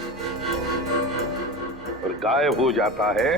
और गायब हो जाता है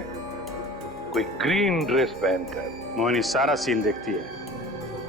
कोई ग्रीन ड्रेस पहनकर। मोहिनी सारा सीन देखती है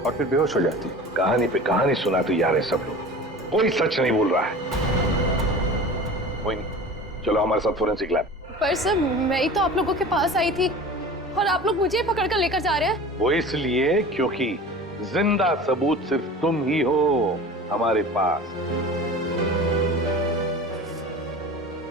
और फिर बेहोश हो जाती है। कहानी पे कहानी सुनाते जा रहे हैं सब लोग, कोई सच नहीं बोल रहा है। मोहिनी, चलो हमारे साथ फोरेंसिक लैब। पर सर मैं ही तो आप लोगों के पास आई थी और आप लोग मुझे पकड़ कर लेकर जा रहे हैं। वो इसलिए क्योंकि जिंदा सबूत सिर्फ तुम ही हो हमारे पास।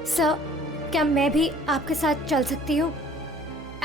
सर, क्या मैं भी आपके साथ चल सकती हूँ?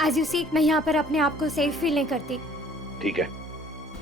एज यू सी, मैं यहाँ पर अपने आप को सेफ फील नहीं करती। ठीक है,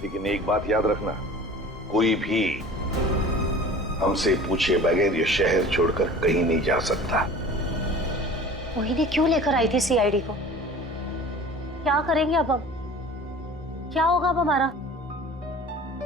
लेकिन एक बात याद रखना, कोई भी हमसे पूछे बगैर ये शहर छोड़कर कहीं नहीं जा सकता। मोहिनी क्यों लेकर आई थी सीआईडी को? क्या करेंगे अब हम? क्या होगा अब हमारा?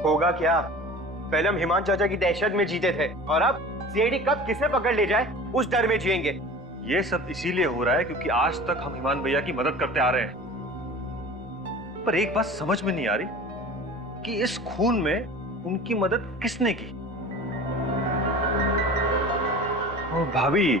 होगा क्या? पहले हम हिमान चाचा की दहशत में जीते थे और अब सीआईडी कब किसे पकड़ ले जाए उस डर में जिएंगे। ये सब इसीलिए हो रहा है क्योंकि आज तक हम हिमान भैया की मदद करते आ रहे हैं। पर एक बात समझ में नहीं आ रही कि इस खून में उनकी मदद किसने की। ओ भाभी,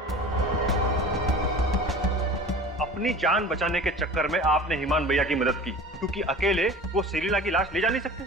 अपनी जान बचाने के चक्कर में आपने हिमान भैया की मदद की क्योंकि अकेले वो सेलिना की लाश ले जा नहीं सकते,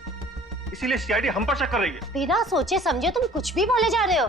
इसीलिए सीआईडी हम पर शक कर रही है। बिना सोचे समझे तुम कुछ भी बोले जा रहे हो।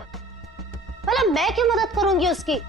भला मैं क्यों मदद करूंगी उसकी?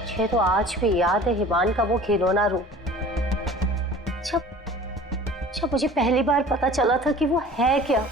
मुझे तो आज भी याद है हिमान का वो खिलौना रूप, जब मुझे पहली बार पता चला था कि वो है क्या।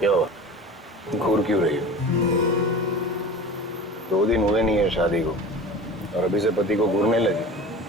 क्या हुआ? घूर क्यों रही हो? 2 दिन हुए नहीं है शादी को और अभी से पति को घूरने लगी।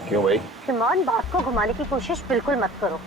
क्यों भाई? हिमान, बात को घुमाने की कोशिश बिल्कुल मत करो।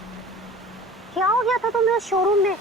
क्या हो गया था तुम्हें शोरूम में?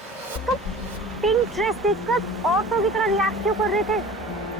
तुम पिंक ड्रेस देखकर औरतों की तरह रिएक्ट क्यों कर रहे थे?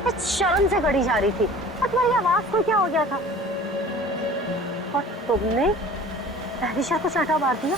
इस शर्म से गड़ी जा रही थी और तुम्हारी आवाज को क्या हो गया था? और तुमने तहरीशा को चाटा मार दिया।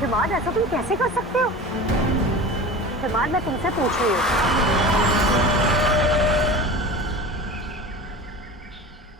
हिमान, ऐसा तुम कैसे कर सकते हो? हिमान, मैं तुमसे पूछ रही हूँ,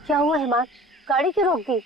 क्या हुआ हिमान? गाड़ी क्यों रोक दी?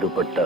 दुपट्टा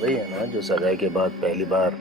वही है ना जो सगाई के बाद पहली बार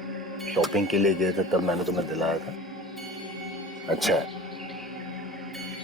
शॉपिंग के लिए गए थे, तब मैंने तुम्हें दिलाया था। अच्छा है,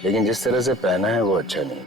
लेकिन जिस तरह से पहना है वो अच्छा नहीं।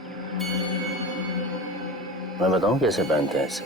मैं बताऊं कैसे पहनते हैं इसे?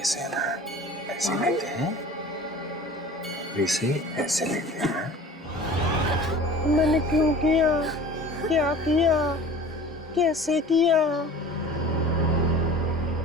इसे ना ऐसे लेते हैं, इसे ऐसे लेते हैं। मैंने क्यों किया? क्या किया? कैसे किया?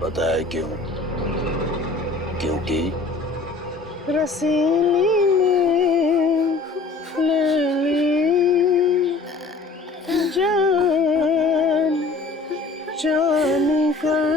पता है क्यों? क्योंकि रसीली ने ले ली जान जान कर।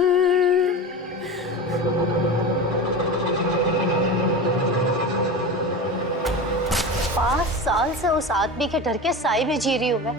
5 साल से उस आदमी के डर के साए में जी रही हूँ मैं।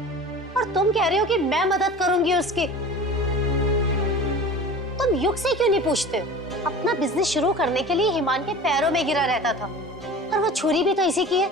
और तुम कह रहे हो कि मैं मदद करूंगी उसकी। तुम युग से क्यों नहीं पूछते हो? अपना बिजनेस शुरू करने के लिए हिमान के पैरों में गिरा रहता था, और वो छुरी भी तो इसी की है।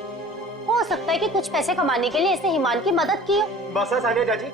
हो सकता है कि कुछ पैसे कमाने के लिए इसने हिमान की मदद की हो। बस है सानिया चाची,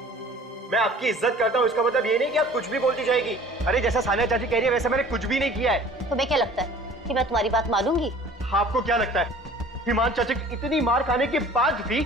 मैं आपकी इज्जत करता हूँ, इसका मतलब ये नहीं कि आप कुछ भी बोलती जाएगी। अरे जैसा सानिया चाची कह रही है वैसे मैंने कुछ भी नहीं किया है। तुम्हें क्या लगता है कि मैं तुम्हारी बात मानूंगी? आपको क्या लगता है हिमान चाचा की इतनी मार खाने के बाद भी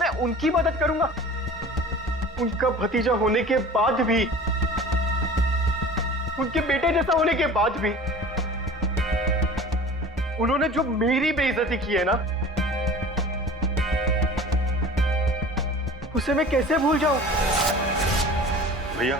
मैं उनकी मदद करूंगा? उनका भतीजा होने के बाद भी, उनके बेटे जैसा होने के बाद भी उन्होंने जो मेरी बेइज्जती की है ना, उसे मैं कैसे भूल जाऊं? भैया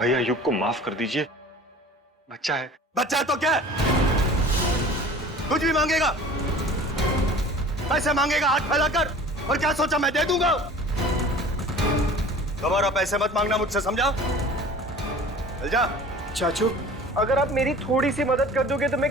भैया युग को माफ कर दीजिए, बच्चा है। बच्चा है तो क्या है? कुछ भी मांगेगा, पैसे मांगेगा हाथ फैलाकर, और क्या सोचा मैं दे दूंगा? दोबारा पैसे मत मांगना मुझसे, समझा? चल जा। चाचू, अगर आप मेरी थोड़ी सी मदद कर दोगे तो मैं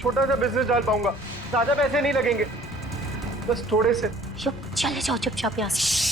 छोटा सा बिजनेस डाल पाऊंगा। ज्यादा पैसे नहीं लगेंगे, बस थोड़े से। चले जाओ चुपचाप यहाँ से।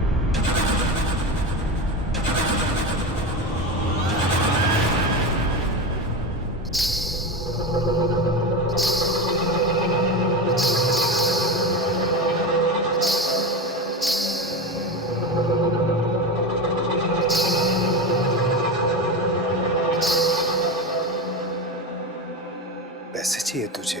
पैसे चाहिए तुझे?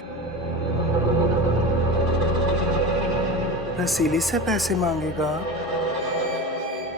रसीली से पैसे मांगेगा?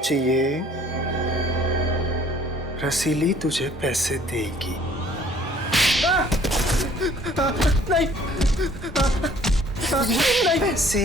चाहिए? रसीली तुझे पैसे देगी। नहीं, नहीं। पैसे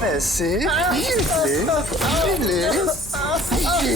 पैसे ले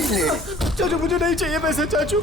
ले। चाचू मुझे नहीं चाहिए पैसे चाचू।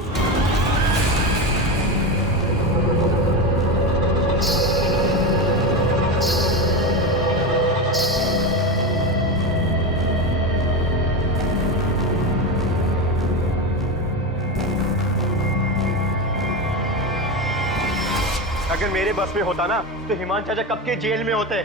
अगर मेरे बस में होता ना तो हिमान चाचा कब के जेल में होते।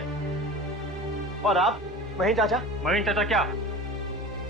और आप महीन चाचा? महीन चाचा क्या?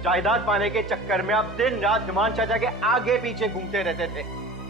जायदाद पाने के चक्कर में आप दिन रात हिमान चाचा के आगे पीछे घूमते रहते थे।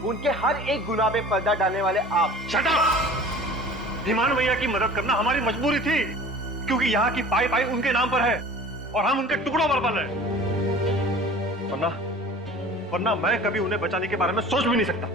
उनके हर एक गुनाह पे पर्दा डालने वाले आप। Shut up! हिमान भैया की मदद करना हमारी मजबूरी थी, क्योंकि यहाँ की पाई पाई उनके नाम पर है और हम उनके टुकड़ों पर पल रहे। वरना मैं कभी उन्हें बचाने के बारे में सोच भी नहीं सकता।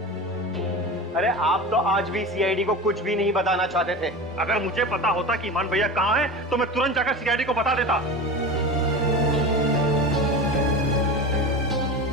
अरे आप तो आज भी सीआईडी को कुछ भी नहीं बताना चाहते थे। अगर मुझे पता होता कि ईमान भैया कहाँ है तो मैं तुरंत जाकर सीआईडी को बता देता।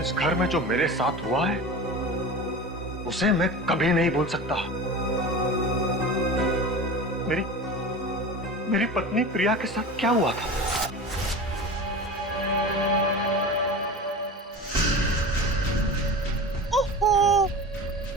इस घर में जो मेरे साथ हुआ है उसे मैं कभी नहीं भूल सकता। मेरी पत्नी प्रिया के साथ क्या हुआ था? ओहो,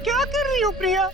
क्या कर रही हो प्रिया?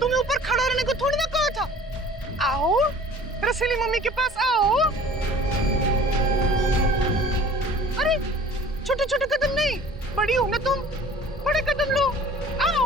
तुम्हें ऊपर खड़ा रहने को थोड़ी ना कहा था। आओ रसीली मम्मी के पास आओ। अरे छोटे छोटे कदम नहीं, बड़ी हो ना तुम, बड़े कदम लो। आओ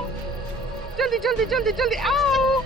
जल्दी जल्दी जल्दी जल्दी आओ।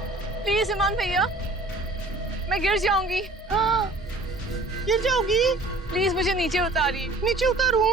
प्लीज ईमान भैया, मैं गिर जाऊंगी। हाँ, गिर जाओगी? प्लीज मुझे नीचे उतारिए। नीचे उतारूं?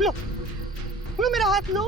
लो लो मेरा हाथ लो,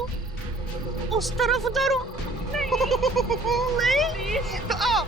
उस तरफ उतारो। नहीं तो आओ।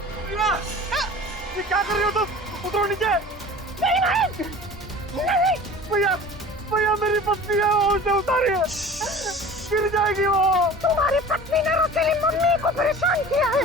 ये क्या कर रहे हो तुम? उतरो नीचे। नहीं भैया भैया मेरी पत्नी है, उसे उतारिए, गिर जाएगी वो। तुम्हारी पत्नी ने रसीली मम्मी को परेशान किया है।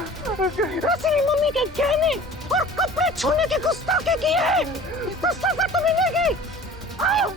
रसीली मम्मी के गहने और कपड़े छूने की गुस्ताखी की है, तो सजा तो मिलेगी। आओ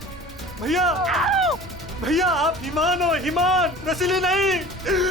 भैया। आओ भैया आप ईमान हो, ईमान, रसीली नहीं।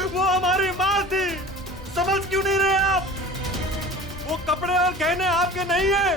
वो हमारी माँ थी, समझ क्यों नहीं रहे आप? वो कपड़े और गहने आपके नहीं है,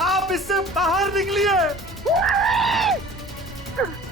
आप इससे बाहर निकलिए।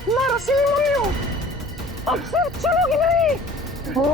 मैं रसीली मम्मी हूँ, अब सिर्फ चलोगी नहीं,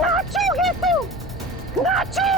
नाचोगी तुम, नाचो।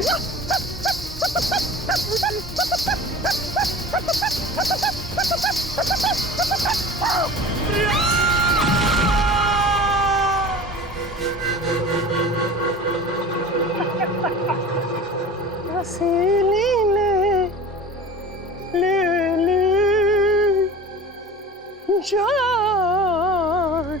जान।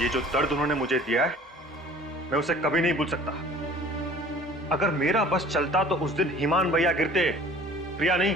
ये जो दर्द उन्होंने मुझे दिया है, मैं उसे कभी नहीं भूल सकता। अगर मेरा बस चलता तो उस दिन हिमान भैया गिरते, प्रिया नहीं।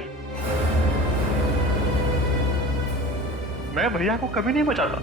मैं भैया को कभी नहीं बचाता।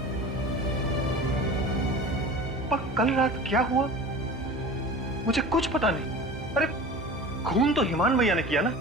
पर कल रात क्या हुआ मुझे कुछ पता नहीं। अरे खून तो हिमान भैया ने किया ना,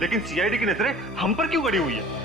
लेकिन सीआईडी की नजरें हम पर क्यों गड़ी हुई है?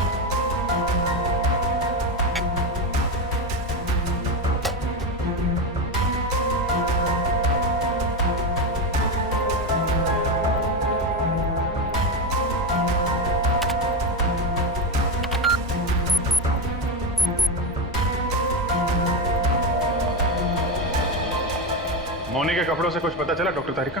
मोनी के कपड़ों से कुछ पता चला डॉक्टर तारिका?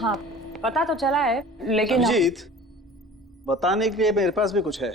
हाँ, पता तो चला है, लेकिन अभिजीत, बताने के लिए मेरे पास भी कुछ है।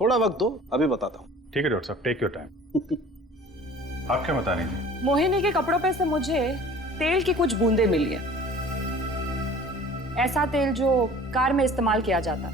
थोड़ा वक्त दो, अभी बताता हूँ। ठीक है डॉक्टर साहब, टेक योर टाइम। आप क्या बता रही थी? मोहिनी के कपड़ों पे से मुझे तेल की कुछ बूंदें मिली है। ऐसा तेल जो कार में इस्तेमाल किया जाता,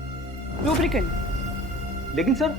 लुब्रिकेंट। लेकिन सर,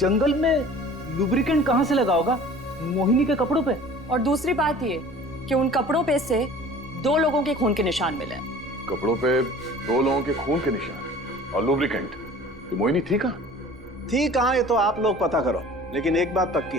जंगल में लुब्रिकेंट कहाँ से लगा होगा मोहिनी के कपड़ों पे? और दूसरी बात ये कि उन कपड़ों पे से 2 लोगों के खून के निशान मिले। कपड़ों पे 2 लोगों के खून के निशान और लुब्रिकेंट। तो मोहिनी थी कहाँ? थी कहाँ ये तो आप लोग पता करो, लेकिन एक बात पक्की,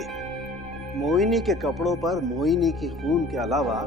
मोहिनी के कपड़ों पर मोहिनी के खून के अलावा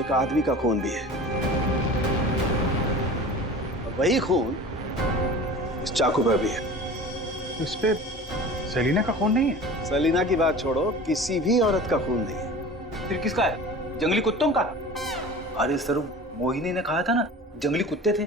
एक आदमी का खून भी है। और वही खून इस चाकू पर भी है। इस पे सेलिना का खून नहीं है? सेलिना की बात छोड़ो, किसी भी औरत का खून नहीं है। फिर किसका है? जंगली कुत्तों का? अरे सर, मोहिनी ने कहा था ना जंगली कुत्ते थे।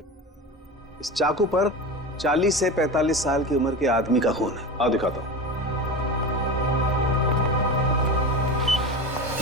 इस चाकू पर 40 से 45 साल की उम्र के आदमी का खून है। आओ दिखाता हूं।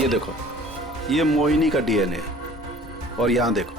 ये देखो, ये मोहिनी का डीएनए है, और यहां देखो,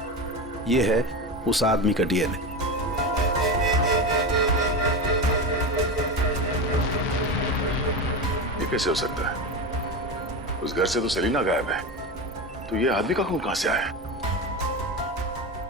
ये है उस आदमी का डीएनए। ये कैसे हो सकता है? उस घर से तो सेलिना गायब है, तो ये आदमी का खून कहां से आया?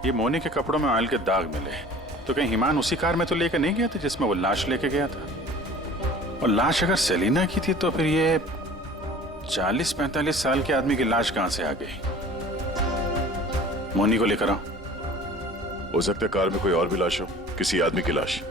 ये मोनी के कपड़ों में ऑयल के दाग मिले, तो कहीं हिमान उसी कार में तो लेकर नहीं गया था जिसमें वो लाश लेके गया था? और लाश अगर सेलिना की थी तो फिर ये 40-45 साल के आदमी की लाश कहां से आ गई? मोनी को लेकर आओ। हो सकता है कार में कोई और भी लाश हो, किसी आदमी की लाश,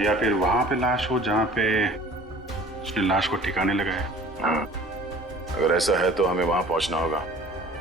या फिर वहां पे लाश हो जहां पे उसने लाश को ठिकाने लगाया। हाँ, अगर ऐसा है तो हमें वहां पहुंचना होगा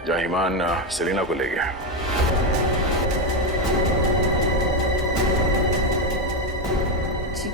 जहां हिमान सेलिना को ले गया।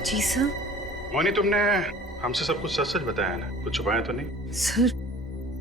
जी सर। मोनी, तुमने हमसे सब कुछ सच सच बताया ना, कुछ छुपाया तो नहीं? सर,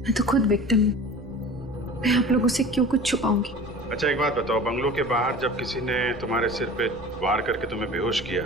मैं तो खुद विक्टिम हूँ, मैं आप लोगों से क्यों कुछ छुपाऊंगी? अच्छा एक बात बताओ, बंगलों के बाहर जब किसी ने तुम्हारे सिर पे वार करके तुम्हें बेहोश किया,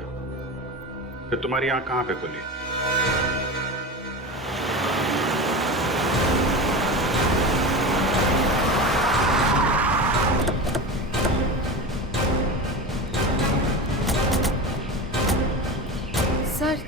फिर तुम्हारी आंख कहाँ पे खुली?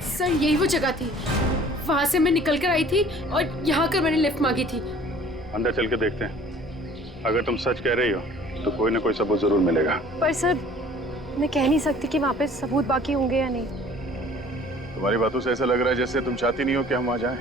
सर यही वो जगह थी, वहां से मैं निकल कर आई थी और यहाँ कर मैंने लिफ्ट मांगी थी। अंदर चल के देखते हैं, अगर तुम सच कह रही हो तो कोई ना कोई सबूत जरूर मिलेगा। पर सर, मैं कह नहीं सकती कि वहाँ पे सबूत बाकी होंगे या नहीं। तुम्हारी बातों से ऐसा लग रहा है जैसे तुम चाहती नहीं हो कि हम वहां जाएं।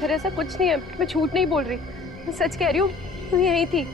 फिर ऐसा कुछ नहीं है, मैं झूठ नहीं बोल रही, मैं सच कह रही हूँ, तुम यही थी।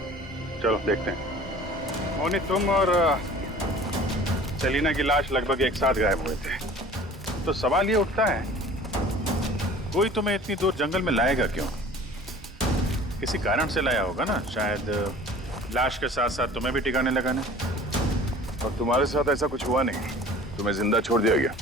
चलो देखते हैं। मोनी, तुम और सेलिना की लाश लगभग एक साथ गायब हुए थे, तो सवाल ये उठता है, कोई तुम्हें इतनी दूर जंगल में लाएगा क्यों? किसी कारण से लाया होगा ना, शायद लाश के साथ साथ तुम्हें भी ठिकाने लगाने। और तुम्हारे साथ ऐसा कुछ हुआ नहीं, तुम्हें जिंदा छोड़ दिया गया।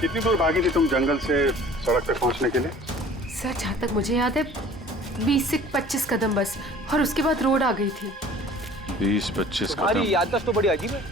कितनी दूर भागी थी तुम जंगल से सड़क तक पहुंचने के लिए? सर, जहाँ तक मुझे याद है 20 से 25 कदम बस, और उसके बाद रोड आ गई थी। 20-25 कदम? तुम्हारी याददाश्त तो बड़ी अजीब है,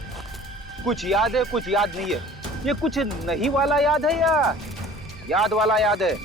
कुछ याद है कुछ याद नहीं है। ये कुछ नहीं वाला याद है या याद वाला याद है?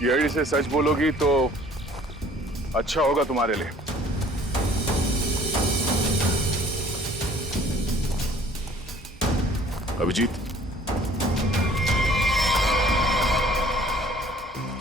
सीआईडी से सच बोलोगी तो अच्छा होगा तुम्हारे लिए। अभिजीत,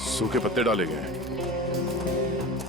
सूखे पत्ते डाले गए हैं।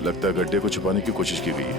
लगता है गड्ढे को छुपाने की कोशिश की गई है।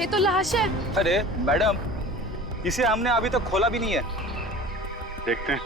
ये तो लाश है। अरे मैडम, इसे हमने अभी तक खोला भी नहीं है। देखते हैं।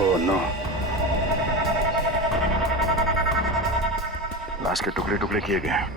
ओह नो, लाश के टुकड़े टुकड़े किए गए हैं।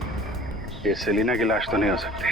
ये सेलिना की लाश तो नहीं हो सकती।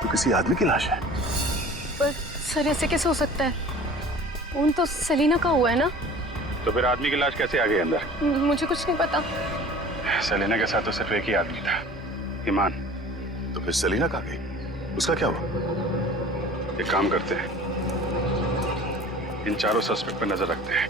तो किसी आदमी की लाश है। पर सर ऐसे कैसे हो सकता है? खून तो सेलिना का हुआ है ना? तो फिर आदमी की लाश कैसे आ गई अंदर? मुझे कुछ नहीं पता। सेलिना के साथ तो सिर्फ एक ही आदमी था, ईमान। तो फिर सेलिना कहाँ गई? उसका क्या हुआ? एक काम करते हैं, इन चारों सस्पेक्ट पर नजर रखते हैं।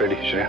रेडी श्रेया,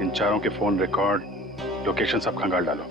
इन चारों के फोन रिकॉर्ड, लोकेशन सब खंगाल डालो।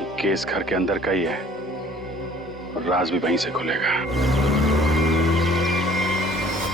ये केस घर के अंदर का ही है और राज भी वहीं से खुलेगा।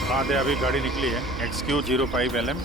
हाँ दे, अभी गाड़ी निकली है XQ05LM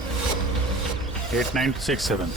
8967।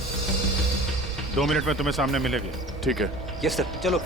2 मिनट में तुम्हें सामने मिलेगी। ठीक है। यस सर, चलो।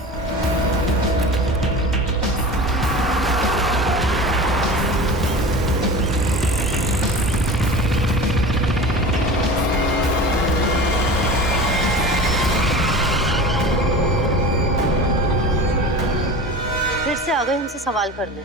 फिर से आ गए हमसे सवाल करने।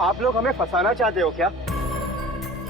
आप लोग हमें फंसाना चाहते हो क्या?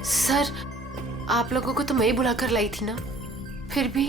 सर, आप लोगों को तो मैं ही बुलाकर लाई थी ना, फिर भी।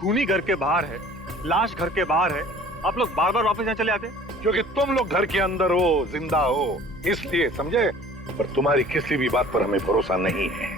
खूनी घर के बाहर है, लाश घर के बाहर है, आप लोग बार बार वापस यहाँ चले आते? क्योंकि तुम लोग घर के अंदर हो, जिंदा हो, इसलिए समझे। पर तुम्हारी किसी भी बात पर हमें भरोसा नहीं है।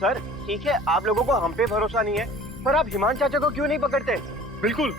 सर ठीक है, आप लोगों को हम पे भरोसा नहीं है, पर आप हिमान चाचा को क्यों नहीं पकड़ते? बिल्कुल,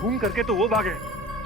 खून करके तो वो भागे,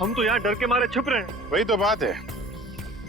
हम तो यहाँ डर के मारे छुप रहे हैं। वही तो बात है,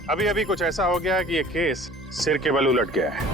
अभी अभी कुछ ऐसा हो गया है कि ये केस सिर के बल उलट गया है।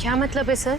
क्या मतलब है सर?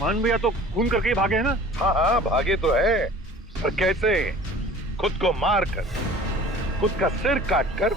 मान भैया तो खून करके ही भागे है ना? हाँ हाँ, भागे तो है, पर कैसे? खुद को मार कर, खुद का सिर काट कर,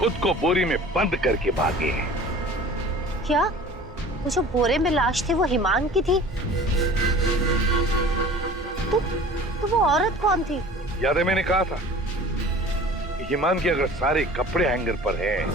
खुद को बोरी में बंद करके भागे। क्या वो जो बोरे में लाश थी वो हिमान की थी? तो वो औरत कौन थी? याद है मैंने कहा था कि हिमान के अगर सारे कपड़े हैंगर पर हैं,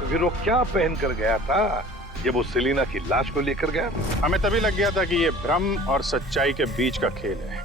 तो फिर वो क्या पहन कर गया था जब वो सेलिना की लाश को लेकर गया? हमें तभी लग गया था कि ये भ्रम और सच्चाई के बीच का खेल है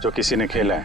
जो किसी ने खेला है।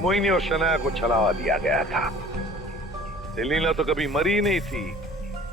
मोहिनी और शनाया को छलावा दिया गया था। सेलिना तो कभी मरी नहीं थी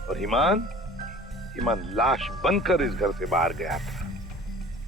और हिमान लाश बनकर इस घर से बाहर गया था,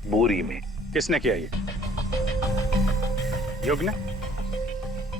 बोरी में। किसने किया ये? युग ने,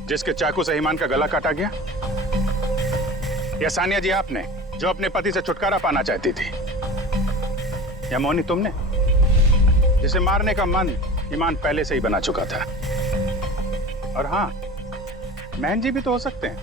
जिसके चाकू से हिमान का गला काटा गया? या सानिया जी आपने, जो अपने पति से छुटकारा पाना चाहती थी? या मोहिनी तुमने, जिसे मारने का मन हिमान पहले से ही बना चुका था? और हाँ, महन जी भी तो हो सकते हैं,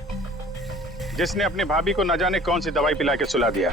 जिसने अपनी भाभी को न जाने कौन सी दवाई पिला के सुला दिया,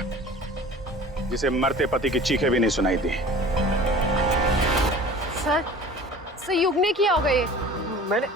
जिसे मरते पति की चीखें भी नहीं सुनाई दी। सर युग ने किया होगा ये। मैंने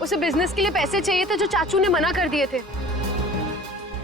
उसे बिजनेस के लिए पैसे चाहिए थे जो चाचू ने मना कर दिए थे।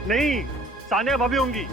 नहीं, सानिया भाभी होंगी।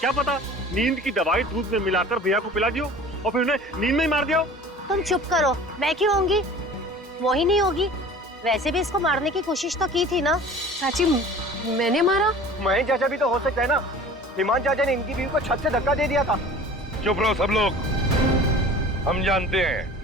क्या पता नींद की दवाई दूध में मिलाकर भैया को पिला दियो और फिर उन्हें नींद में ही मार दिया। तुम चुप करो, मैं क्यों होंगी? मोहिनी होगी। वैसे भी इसको मारने की कोशिश तो की थी ना? चाची, मैंने मारा? महेश चाचा भी तो हो सकता है ना। हिमान चाचा ने इनकी बीवी को छत से धक्का दे दिया था। चुप रहो सब लोग, हम जानते हैं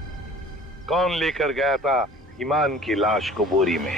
कौन लेकर गया था हिमान की लाश को बोरी में।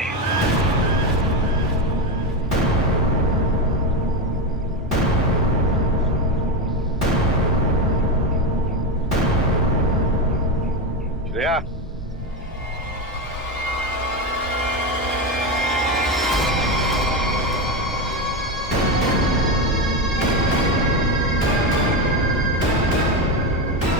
श्रेया,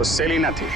वो सेलिना थी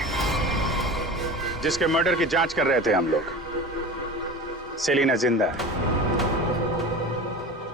जिसके मर्डर की जांच कर रहे थे हम लोग। सेलिना जिंदा है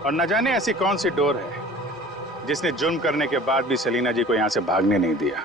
और न जाने ऐसी कौन सी डोर है जिसने जुर्म करने के बाद भी सेलिना जी को यहां से भागने नहीं दिया।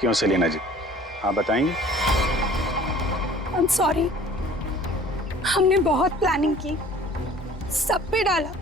क्यों सेलिना जी, आप बताएंगे? I'm sorry. हमने बहुत प्लानिंग की, सब पे डाला,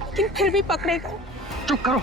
लेकिन फिर भी पकड़े गए। चुप करो।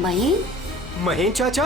महेन चाचा,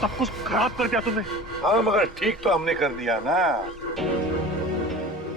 सब कुछ खराब कर दिया तुमने। हाँ मगर ठीक तो हमने कर दिया ना।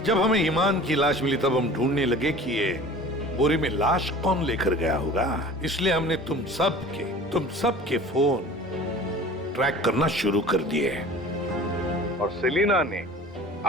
जब हमें ईमान की लाश मिली तब हम ढूंढने लगे कि ये बोरे में लाश कौन लेकर गया होगा। इसलिए हमने तुम सबके फोन ट्रैक करना शुरू कर दिए। और सेलिना ने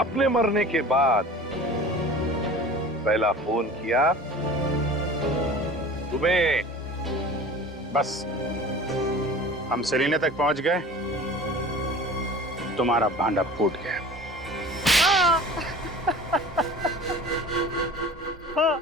अपने मरने के बाद पहला फोन किया तुम्हें। बस हम सेलिना तक पहुंच गए, तुम्हारा भांडा फूट गया। हाँ,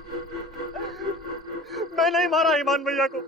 मैं नहीं मारा ईमान भैया को।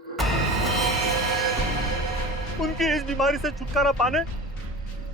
उनकी इस बीमारी से छुटकारा पाने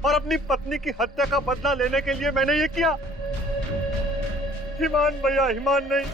और अपनी पत्नी की हत्या का बदला लेने के लिए मैंने ये किया। ईमान भैया ईमान नहीं,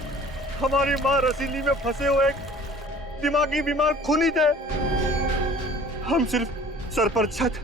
हमारी माँ रसीली में फंसे हुए एक दिमागी बीमार खूनी थे। हम सिर्फ सर पर छत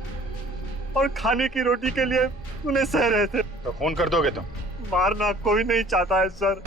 और खाने की रोटी के लिए उन्हें सह रहे थे। तो फोन कर दोगे तुम? मारना कोई नहीं चाहता है सर।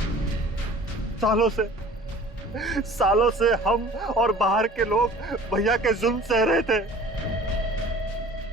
सालों से हम और बाहर के लोग भैया के जुल्म सह रहे थे।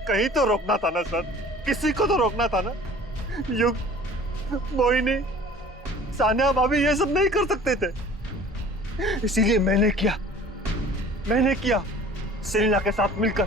कहीं तो रोकना था ना सर, किसी को तो रोकना था ना। युग, मोहिनी, सानिया भाभी ये सब नहीं कर सकते थे, इसीलिए मैंने किया सेलिना के साथ मिलकर।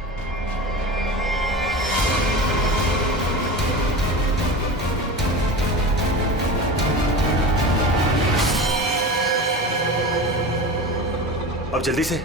अब जल्दी से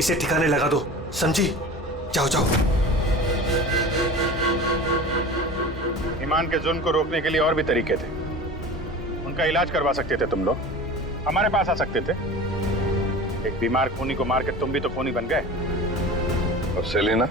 इसे ठिकाने लगा दो, समझी? जाओ जाओ। ईमान के जुल्म को रोकने के लिए और भी तरीके थे। उनका इलाज करवा सकते थे तुम लोग, हमारे पास आ सकते थे। एक बीमार खूनी को मार के तुम भी तो खूनी बन गए। और सेलिना,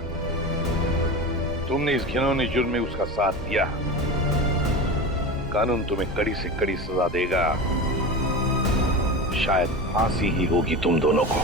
तुमने इस घिनौने जुर्म में उसका साथ दिया। कानून तुम्हें कड़ी से कड़ी सजा देगा। शायद फांसी ही होगी तुम दोनों को।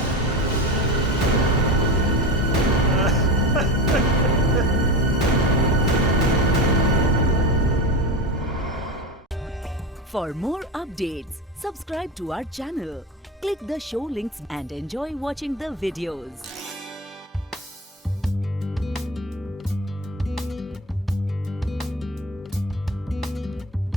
For more updates, subscribe to our channel, click the show links and enjoy watching the videos.